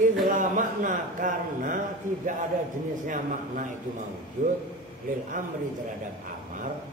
Idla makna karena tidak ada jenisnya makna itu maujud lil amri terhadap amar.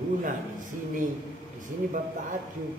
Guna di sini bab ta'ajjub.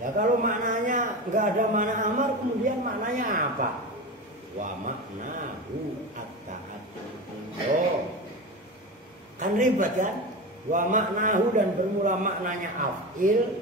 Ya kalau maknanya nggak ada makna amar, kemudian maknanya apa? Wa maknahu at-ta'ajjub. Oh, kan ribet kan? Wa maknahu dan bermula maknanya af'il.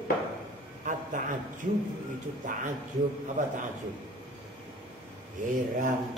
At-ta'ajjub itu ta'ajjub. Apa ta'ajjub? Heran,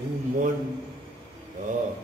gumun, Oh,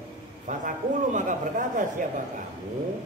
fatakulu maka berkata siapa kamu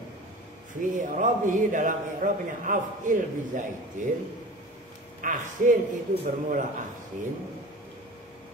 fi i'rabihi dalam i'rabnya af'il bi zaidin. Ahsin itu bermula ahsin.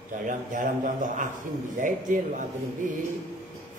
Dalam contoh ahsin bi zaidin wa adribihi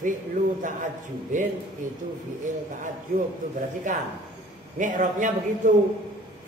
fi'lu ta'ajjubin itu fi'il ta'ajjub. Itu berarti kan i'rabnya begitu.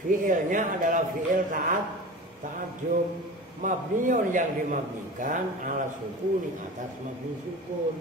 Fi'ilnya adalah fi'il ta'ajjub. Mabniun yang dimabnikan ala sukuni atas mabni sukun.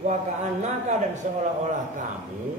Wa ka'annaka dan seolah-olah kamu.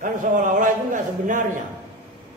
Kan seolah-olah itu enggak sebenarnya.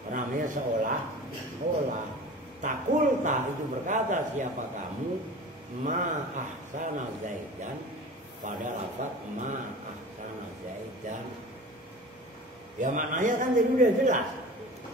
Namanya seolah-olah. Takulta itu berkata siapa kamu ma ahsana zaidan pada lafaz ma ahsana zaidan. Ya maknanya kan jadi udah jelas.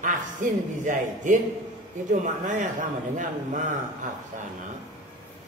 Ahsin bi zaidin itu maknanya sama dengan ma ahsana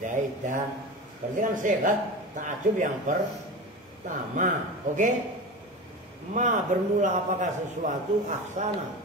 zaidan. Berarti kan sehat ta'ajub yang pertama. Oke? Ma bermula apakah sesuatu ahsana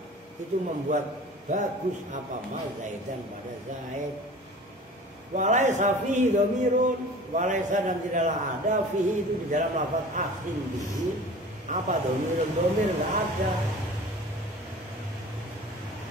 itu membuat bagus apa ma zaidan pada zaid. Walaisa fihi dhamirun, walaisa dan tidaklah ada fihi itu di dalam lafaz ahsin bihi apa dhamirun, dhamir enggak ada.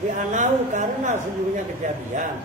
Bi anau karena sesungguhnya kejadian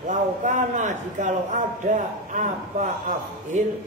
laukana jikalau ada apa af'il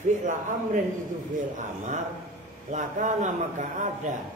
fi'la amrin itu fi'il amar lakana maka ada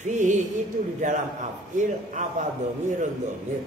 fihi itu di dalam af'il apa dhamirun dhamir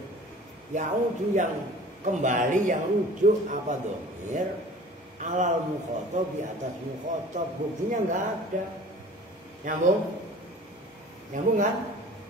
yaudu yang kembali yang rujuk apa dhamir alal mukhatab di atas mukhatab. Buktinya enggak ada. Nyambung kan?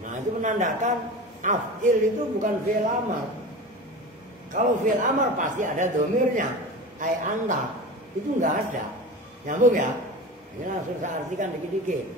Nah itu menandakan af'il itu bukan fi'il amar. Kalau fi'il amar pasti ada dhamirnya ai anta. Itu enggak ada. Nyambung ya? Ini langsung saya artikan dikit-dikit.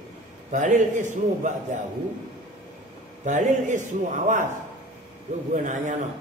Balil ismu ba'dahu. Balil ismu awas. Lu gue nanya no.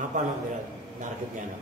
Apa no kira targetnya no?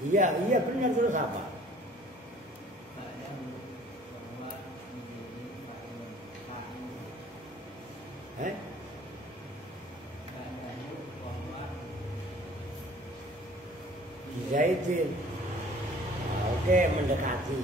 Iya benar terus apa? Zaidin. Oke, mendekati.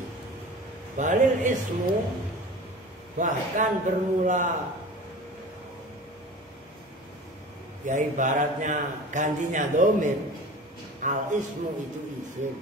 Balil ismu bahkan bermula ya ibaratnya gantinya dhamir. Al ismu itu isim.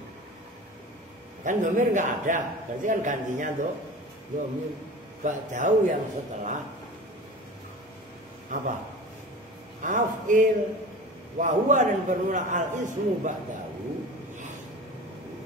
Kan dhamir enggak ada, berarti kan gantinya dhamir. Ba'dahu yang setelah apa? Af'il wa huwa dan bermula al ismu ba'dahu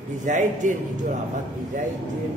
bi zaidin itu lafaz bi zaidin.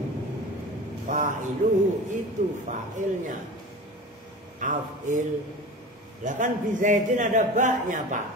Fa'iluhu itu fa'ilnya af'il. Lah kan bi zaidin ada ba'nya Pak.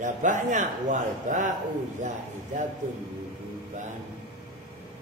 Lah ba'nya wal ba'u zaidatun wujuban.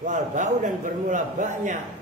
Wal ba'u dan bermula ba'nya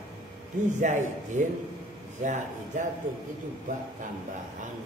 bi zaidin zaidatun itu ba' tambahan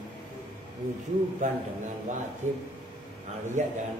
wujuban dengan wajib. Lihat kan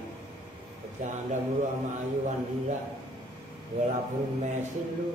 bercanda mulu sama Ayu Wandila walaupun mesin lu.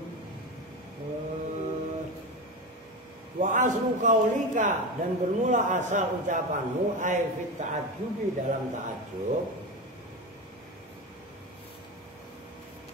Wa aslu qaulika dan bermula asal ucapanmu ai fit ta'ajjubi dalam ta'ajjub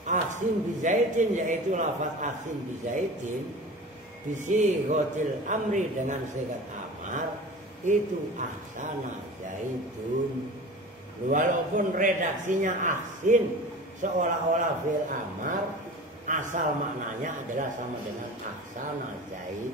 ahsin bi zaidin yaitu lafaz ahsin bi zaidin bisi ghatil amri dengan sigat amar itu ahsana zaidun. Walaupun redaksinya ahsin seolah-olah fi'il amar asal maknanya adalah sama dengan ahsana zaid.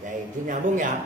Zaidun nyambung ya.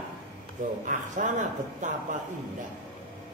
Tuh, ahsana betapa indah.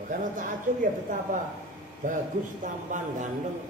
Karena ta'ajub ya betapa bagus, tampan, ganteng.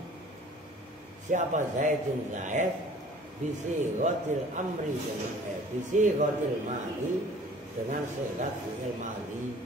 Siapa Zaidun Zaid? Bisi ghatil amri dengan bisi ghatil mali dengan sigat fi'il mali.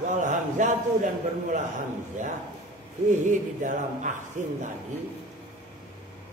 Wal hamzatu dan bermula hamzah fihi di dalam ahsin tadi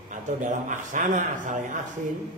atau dalam ahsana asalnya ahsin.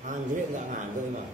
Andre enggak ngantuk emang?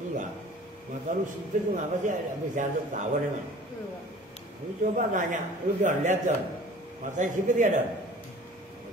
Enggak. Maka lu sipit tuh ngapa sih habis jantung tahun emang? Enggak. Lu coba tanya, lu jangan lihat John. Matanya sipit ya dong.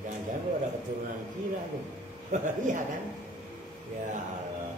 Jangan-jangan lu ada keturunan Cina tuh. Iya kan? Ya Allah.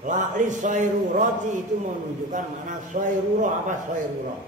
La li sayrurati itu menunjukkan mana sayrurah. Apa sayrurah?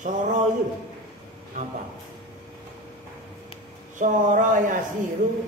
Soro itu apa? Soro yasiru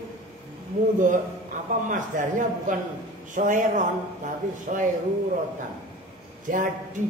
mudo apa masdarnya bukan soeron tapi soerurotan. Jadi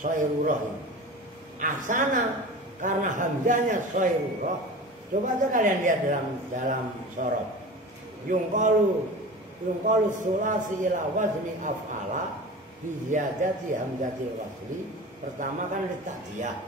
soerurah ini. Asana karena hamzanya soerurah. Coba aja kalian lihat dalam sorot. Yungkalu sulasi ila wazni af'ala bi ziyadati hamzatil wasli. Pertama kan litadiyah.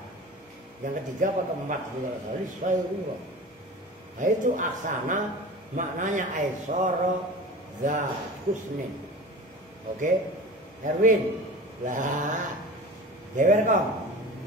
Yang ketiga atau keempat juga kali soerurah. Nah itu aksana maknanya aisoro za husnin. Oke? Erwin. Lah. Dewer kong.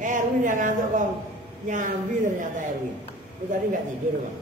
Erwin yang ngantuk kong. Nyambi ternyata Erwin. Itu tadi nggak tidur bang.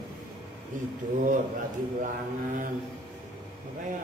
Tidur lagi ulangan. Makanya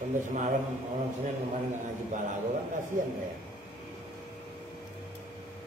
sampai semalam orang Senin kemarin nggak ngaji balago kan kasihan saya.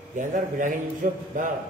Diantar bilangin Yusuf, Bal,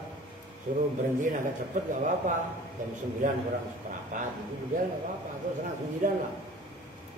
suruh berhentiin agak cepet gak apa-apa. Jam 9 kurang seperempat, itu dia gak apa-apa. Atau setengah 9 lah.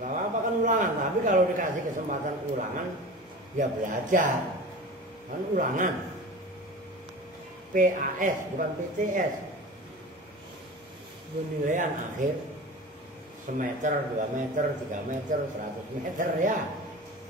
Gak apa-apa kan ulangan. Tapi kalau dikasih kesempatan ulangan, ya belajar. Kan ulangan. PAS, bukan PTS. Penilaian akhir. Semeter, 2 meter, 3 meter, 100 meter ya.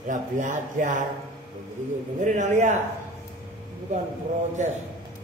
Lah belajar. Begitu, dengerin Alia. Bukan protes,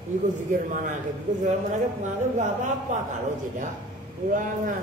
ikut zikir manakib, ikut zikir manakib gak apa-apa kalau tidak ulangan.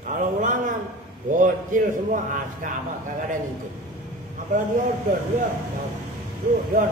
Kalau ulangan, bocil semua aska apa kagak ada yang ikut. Apalagi odon ya, lu don,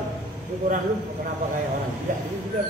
syukuran lu kenapa kayak orang tidak ini juga.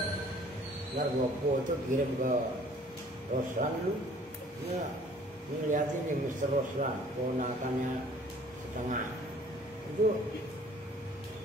Ntar gua foto kirim ke Roslan lu, ya ini liatin nih Mr. Roslan, ponakannya setengah itu.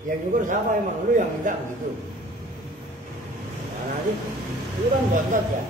Yang nyukur siapa emang? Lu yang minta begitu. Nah nanti lu kan bontot ya.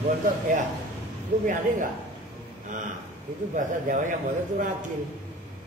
Bontot ya. Lu punya adik nggak? Nah itu bahasa Jawanya bontot itu ragil.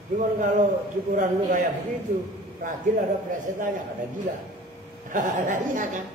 Cuma kalau syukuran lu kayak begitu, ragil ada plesetannya, ada gila. Nah iya kan.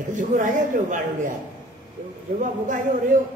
Ya syukurannya coba lu lihat. Coba buka yuk.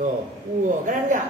Tuh, wah keren nggak?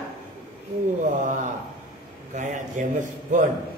Wah kayak James Bond.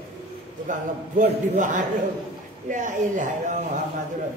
Tukang ngebon di warung. Ya ilah Muhammadur.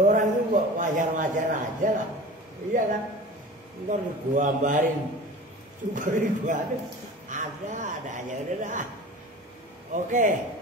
Orang itu wajar-wajar aja lah. Iya kan? Ntar digambarin. Coba digambarin. Ada aja udah dah. Oke.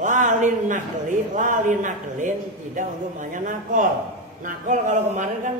Lalin naklin tidak untuk maknya nakol. Nakol kalau kemarin kan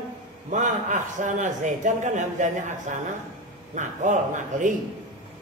aksana zaidan kan hamzahnya aksana. Nakol, nakli.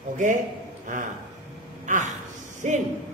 Oke? Nah, ahsin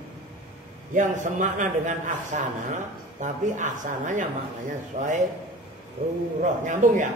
yang semakna dengan aksana, tapi aksananya maknanya soerurah. Nyambung ya?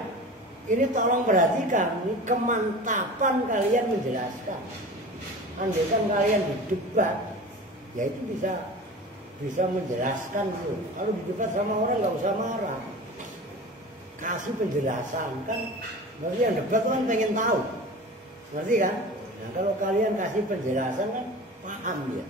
Ini tolong perhatikan, ini kemantapan kalian menjelaskan. Andai kan kalian didebat, ya itu bisa menjelaskan tuh. Kalau didebat sama orang nggak usah marah, kasih penjelasan kan. Berarti yang debat kan pengen tahu, ngerti kan? Nah kalau kalian kasih penjelasan kan paham dia.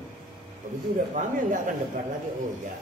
Begitu udah paham ya nggak akan debat lagi. Oh ya,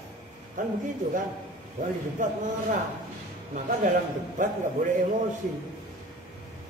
kan begitu kan. Soal di debat marah, maka dalam debat nggak boleh emosi.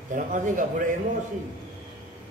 Dalam arti nggak boleh emosi.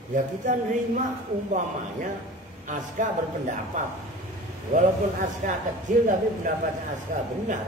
Ya kita nerima umpamanya Aska berpendapat, walaupun Aska kecil tapi pendapatnya Aska benar.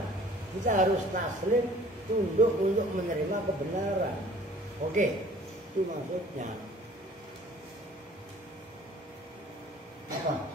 Kita harus taslim, tunduk untuk menerima kebenaran. Oke, itu maksudnya. Apa?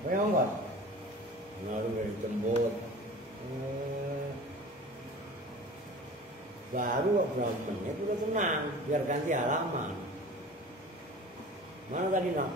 Punya enggak? Lalu dari jemput. Baru berapa menit udah tenang, biar ganti halaman. Mana tadi nak?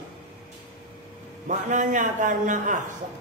Maknanya karena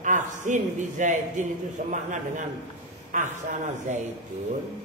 ahsin bi zaidin itu semakna dengan ahsana zaidun.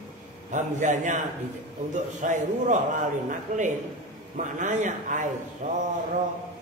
Hamzanya untuk sayrurah lalin naklin. Maknanya aisoro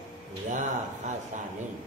la hasanin.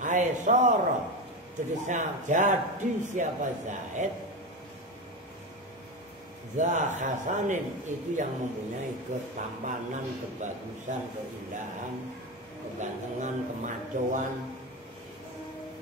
Aisoro tegasnya jadi siapa Zaid, za hasanin itu yang mempunyai ketampanan, kebagusan, keindahan, kegantengan, kemacoan.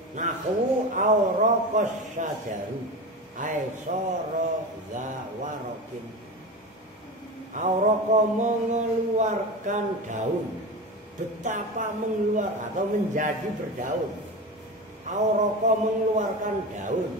Nahu auraqas syajaru aisara zawarokin. Auraqa mengeluarkan daun. Betapa mengeluar atau menjadi berdaun. Auraqa mengeluarkan daun.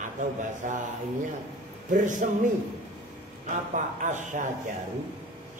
Atau bahasa ininya bersemi. Apa asyajaru?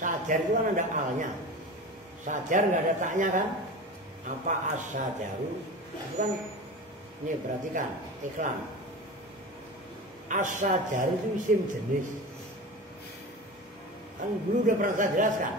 Sajar itu kan ada alnya. Sajar nggak ada taknya kan? Apa asyajaru? Itu kan, ini perhatikan iklan. Asyajaru itu isim jenis. Kan dulu udah pernah saya jelaskan.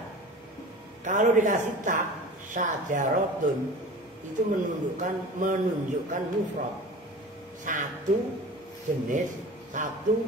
Kalau dikasih tak sajarotun itu menunjukkan mufrad. Satu jenis, satu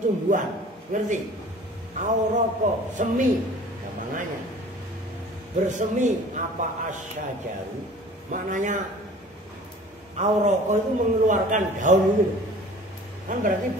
tumbuhan. Ngerti? Auroko semi namanya. Bersemi apa asyajaru? Maknanya auroko itu mengeluarkan daun itu. Kan berarti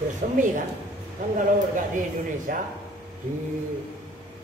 bersemi kan? Kan kalau nggak di Indonesia, di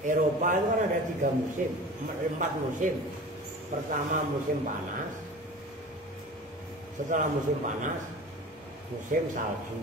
Eropa itu kan ada 3 musim, 4 musim. Pertama musim panas, setelah musim panas, musim salju.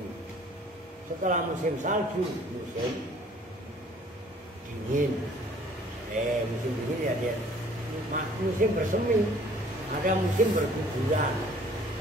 Setelah musim salju, musim dingin. Musim dingin ya dia musim bersemi. Ada musim berguguran.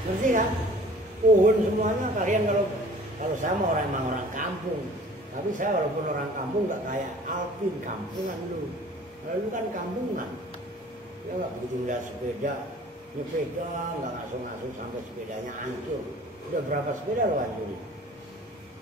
Ngerti kan? Pohon semuanya kalian kalau saya mau emang orang kampung. Tapi saya walaupun orang kampung nggak kayak Alvin kampungan lu. Kalau lu kan kampungan. Ya nggak begitu lihat sepeda, nggak ngasuh-ngasuh sampai sepedanya hancur. Udah berapa sepeda lo hancurin?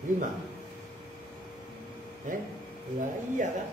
5. Ya iya kan.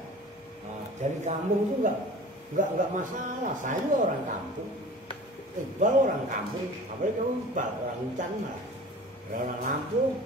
Nah, dari kampung itu nggak masalah. Saya juga orang kampung. Iqbal orang kampung. Apalagi kalau Iqbal orang hutan mah. Orang Lampung.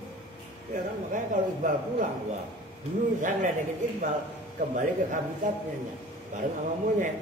Ya kan makanya kalau Iqbal pulang gua. Dulu saya ngeledekin Iqbal kembali ke habitatnya bareng sama monyet.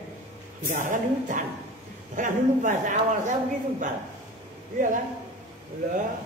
Nggak akan di hutan. Kan dulu bahasa awal saya begitu Iqbal. Iya kan? Lah.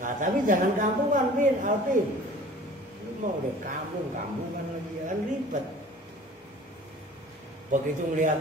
Nah, tapi jangan kampungan, Alvin. Lu mau udah kampungan lagi kan ribet. Begitu melihat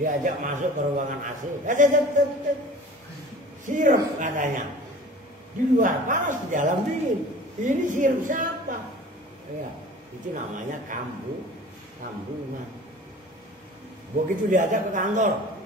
diajak masuk ke ruangan AC, sirup katanya. Di luar panas, di dalam dingin. Ini sirup siapa? Ya, itu namanya kampungan. Begitu diajak ke kantor,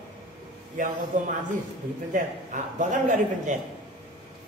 yang otomatis dipencet, bahkan nggak dipencet.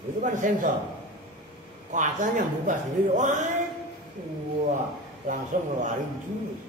Itu kan sensor. Kacanya buka sendiri. Wah, langsung ngeluarin jurus.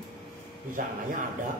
Di sananya ada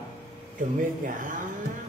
demitnya,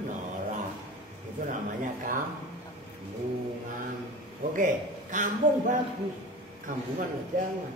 norak. Itu namanya kampungan. Oke, kampung bagus. Kampungan jangan.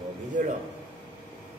Oh gitu loh.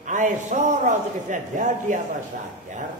Aisara itu bisa jadi apa saja.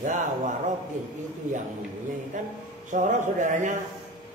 Zawarokin itu yang mempunyai kan. Sora saudaranya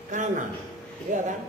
kanan. Iya kan?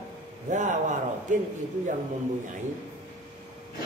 Zawarokin itu yang mempunyai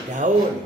daun.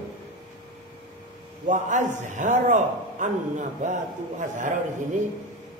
Wa azharo an-nabatu. Azharo di sini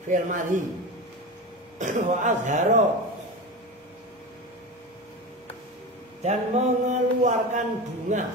fi'il madhi. Wa azharo dan mengeluarkan bunga.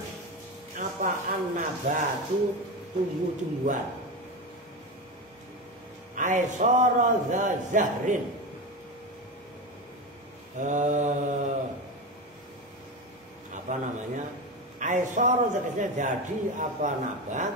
Apa an-nabatu? Tumbuh-tumbuhan. Aisara zahrin. Apa namanya? Aisara sebenarnya jadi apa nabat?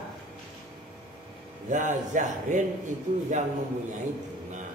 Zahrin itu yang mempunyai bunga.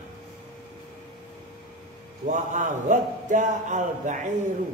Wa aghadda al-ba'iru.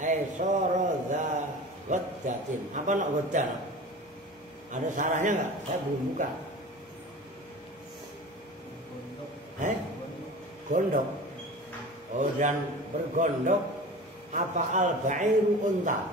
Aisara zawaddatin. Apa nak wadda? Ada sarahnya enggak? Saya belum buka. Gondok. Oh, dan bergondok apa al-ba'iru unta.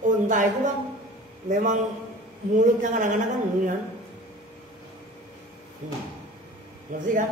Unta itu kan memang mulutnya kadang-kadang kan dengan ngerti kan?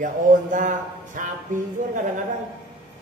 Ya unta, sapi itu kan kadang-kadang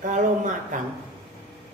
kalau makan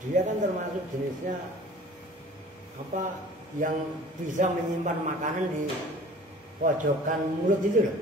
dia kan termasuk jenisnya apa yang bisa menyimpan makanan di pojokan mulut itu loh.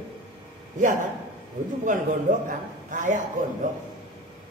Iya kan? Itu bukan gondokan, kayak gondok.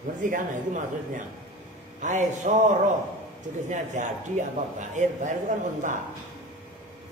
Ngerti kan? Nah itu maksudnya. Aisoro, tulisnya jadi apa bair itu kan unta.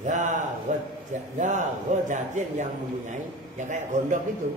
La godatin yang mempunyai, ya kayak gondok itu.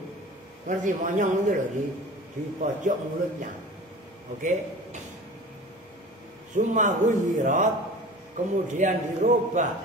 Ngerti monyong itu loh di pojok mulutnya. Oke? Summa huyirat, kemudian dirubah.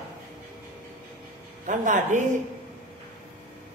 Kan tadi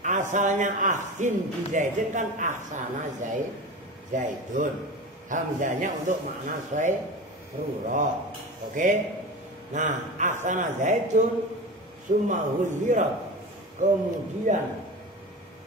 asalnya ahsin di zaidin kan ahsana zaidun. Hamzahnya untuk makna sayrura. Oke? Nah, ahsana zaidun summa huyirat, kemudian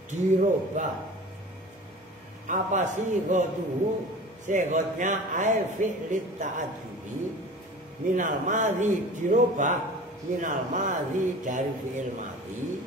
dirubah. Apa sih goduhu? Segotnya air fi'lit ta'adubi minal madhi, dirubah minal madhi dari fi'il madhi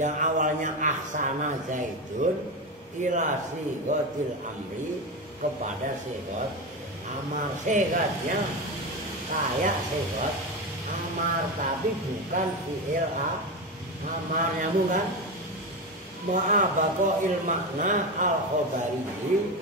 yang awalnya ahsana zaidun ila sigotil amri kepada sigot amar. Sigotnya kayak sigot amar tapi bukan fi'il amar. Nyambung kan? Ma'abako il makna al-khobari,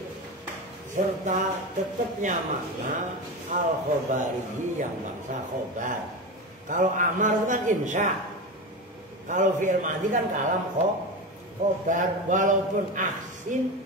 serta tetapnya makna al-khobari yang bangsa khobar. Kalau amar itu kan insya, kalau fi'il madhi kan kalam khobar. Walaupun ahsin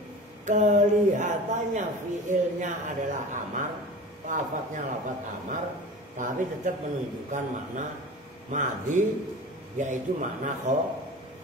kelihatannya fi'ilnya adalah amar, lafadznya lafadz amar, tapi tetap menunjukkan makna madhi, yaitu makna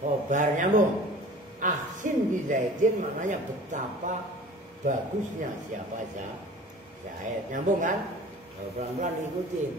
khobar. Nyambung. Ahsin bi zaidin maknanya betapa bagusnya siapa Zaid. Nyambung kan? Kalau pelan-pelan diikutin.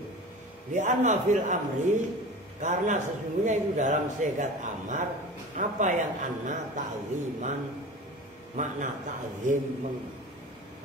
Li'anna fil amri, karena sesungguhnya itu dalam segat amar, apa yang anna ta'ziman, makna ta'zim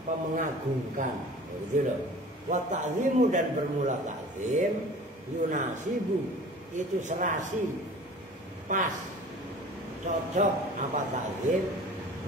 mengagungkan. Gitu loh. Wa ta'zimu, dan bermula ta'zim, yunasibu, itu serasi, pas, cocok apa ta'zim,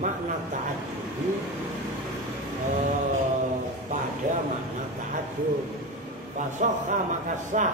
makna ta'addubi pada makna ta'addub. Fasokha maka sah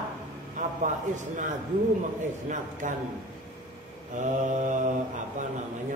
apa isnadu, mengisnadkan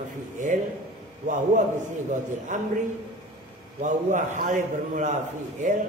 fi'il wa huwa bisighatil amri, wa huwa hal bermula fi'il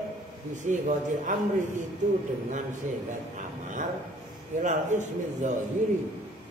bisighatil amri itu dengan sigat amar ilal ismi dzahiri,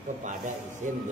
kepada isim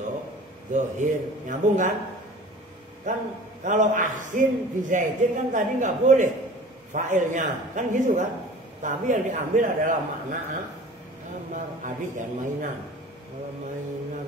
dzahir. Nyambung kan? Kan kalau ahsin bi zaidin kan tadi nggak boleh fa'ilnya kan gitu kan, tapi yang diambil adalah makna amar. Adik jangan mainan. Kalau mainan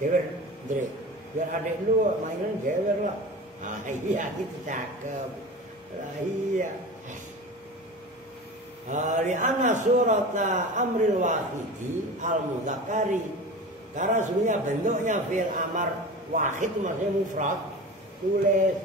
gewer, Dre, biar adik lu mainan gewer lah. Ah iya, gitu cakep. Lah iya. Li'anna surata amril wahidi al-mudzakkari, karena sebenarnya bentuknya fi'il amar wahid maksudnya mufrad, tulis.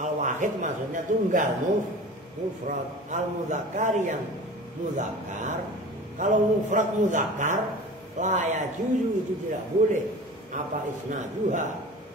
Al-wahid maksudnya tunggal, mufrad. Al-mudzakkari yang mudzakkar. Kalau mufrad mudzakkar la yajuzu, itu tidak boleh apa isnaduha,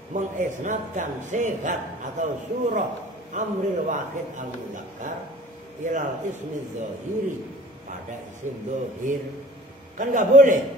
mengisnadkan sigat atau surah amril wahid al-mudzakkar ilal ismi dzahiri, pada isim dzahir. Kan nggak boleh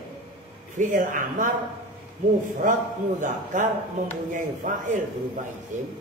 fi'il amar mufrad mudzakkar mempunyai fa'il berupa isim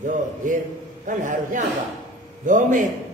dzahir, kan harusnya apa? Dhamir.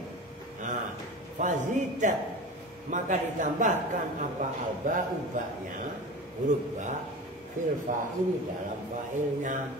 Nah, fazidat, maka ditambahkan apa alba'u, ba'nya huruf ba fil fa'il, dalam fa'ilnya.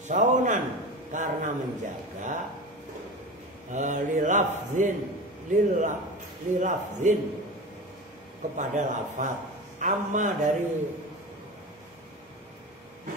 Saunan, karena menjaga lilafzin kepada lafaz, amma dari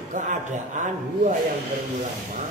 keadaan dua yang bermula ma,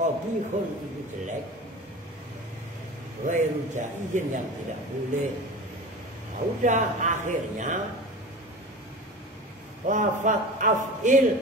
qabihun itu jelek, ghairu jaizin yang tidak boleh. Nah, udah akhirnya lafaz af'il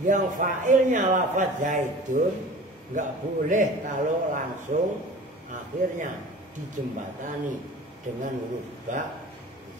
yang fa'ilnya lafaz zaidun nggak boleh kalau langsung akhirnya dijembatani dengan huruf ba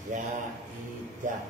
zaidah.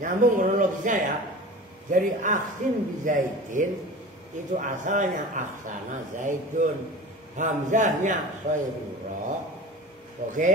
Nyambung kronologisnya ya. Jadi ahsin bi zaidin itu asalnya ahsana zaidun, hamzahnya sayrura. Oke.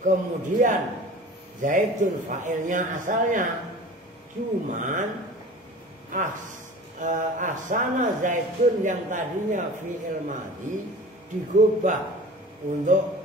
Kemudian zaidun fa'ilnya asalnya, cuman ahsana zaidun yang tadinya fi'il madhi digubah untuk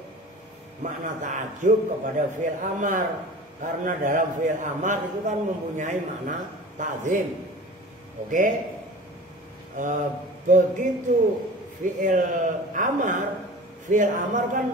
makna ta'ajub kepada fi'il amar, karena dalam fi'il amar itu kan mempunyai makna ta'zim. Oke? Begitu fi'il amar kan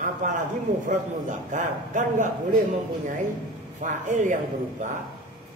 apalagi mufrad mudzakkar kan nggak boleh mempunyai fa'il yang berupa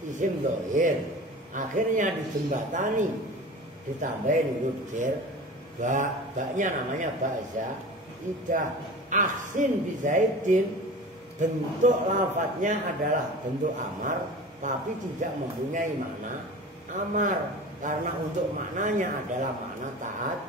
isim dhohir. Akhirnya dijembatani, ditambahin huruf jar, baknya namanya ba'za, idah ahsin bizaidin, bentuk lafadznya adalah bentuk amar, tapi tidak mempunyai makna amar, karena untuk maknanya adalah makna taat.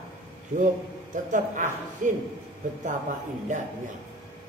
Tetap ahsin, betapa indahnya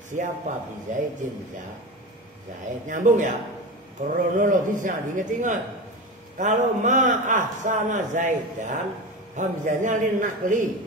siapa bizaidin, Zaid. Nyambung ya, kronologisnya diingat-ingat. Kalau ma ahsana Zaidan, hamzahnya lin nakli.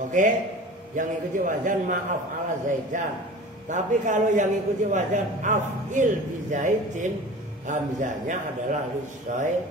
Oke? Yang ikuti wazan ma'af ala Zaidan. Tapi kalau yang ikuti wazan af'il bi Zaidin, hamzahnya adalah lisoy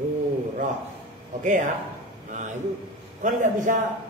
rurah. Oke ya? Nah itu kan nggak bisa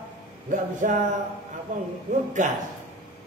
ngegas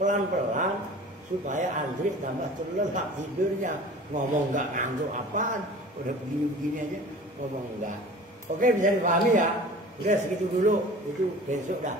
pelan-pelan supaya Andri tambah terlelap tidurnya. Ngomong nggak ngantuk apaan? Udah begini-begini aja ngomong enggak. Oke, bisa dipahami ya. Udah segitu dulu, itu besok dah.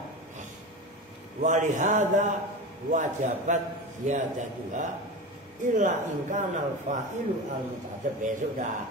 Walihada wajabat ziyadatuha illa in kana al-fa'ilu al-muta'addid. Besok dah.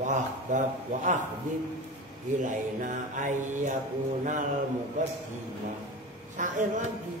Wa akhdib ilaina ayyakunal muqaddimah. Syair lagi.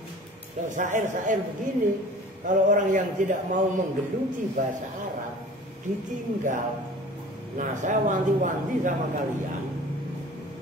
Kalau syair begini, kalau orang yang tidak mau menggeluti bahasa Arab ditinggal. Nah, saya wanti-wanti sama kalian.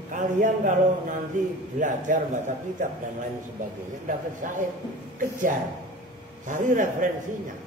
Kalian kalau nanti belajar baca kitab dan lain sebagainya, dapat syair, kejar, cari referensinya.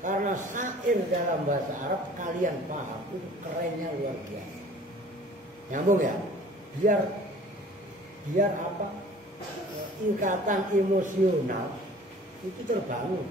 Karena syair dalam bahasa Arab kalian paham itu kerennya luar biasa. Nyambung ya? Biar apa? Ikatan emosional itu terbangun.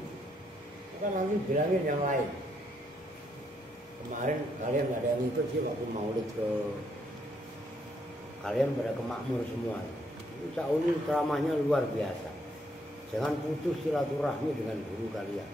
Maka nanti bilangin yang lain. Kemarin kalian nggak ada yang ikut sih waktu maulid kalian pada ke Makmur semua. Cak Uli ceramahnya luar biasa. Jangan putus silaturahmi dengan guru kalian.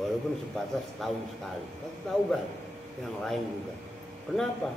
Walaupun sebatas setahun sekali. Kan tahu kan? Yang lain juga. Kenapa?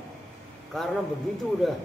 Karena begitu udah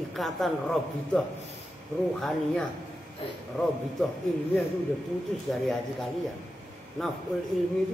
ikatan robitoh ruhaniyah, robitoh ilmiah itu udah putus dari hati kalian. Naf'ul ilmi itu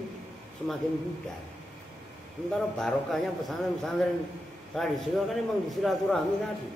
semakin pudar. Sementara barokahnya pesantren-pesantren tradisional kan emang disilaturahmi tadi.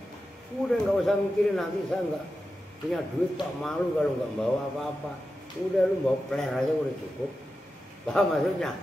Udah nggak usah mikirin nanti saya nggak punya duit pak, malu kalau nggak bawa apa-apa. Udah lu bawa player aja udah cukup. Paham maksudnya?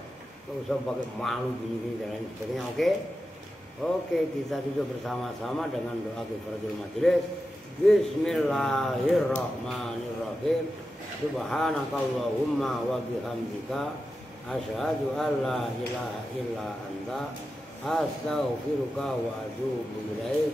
Nggak usah pakai malu gini-gini dan lain sebagainya. Oke, kita duduk bersama-sama dengan doa kifaratul majelis. Bismillahirrahmanirrahim. Subhanakallahumma wa bihamdika asyhadu an la ilaha illa anta astaghfiruka wa atubu ilaik.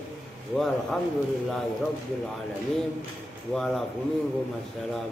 Walhamdulillahi rabbil alamin. Walaikumussalam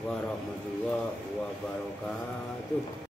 warahmatullahi wabarakatuh.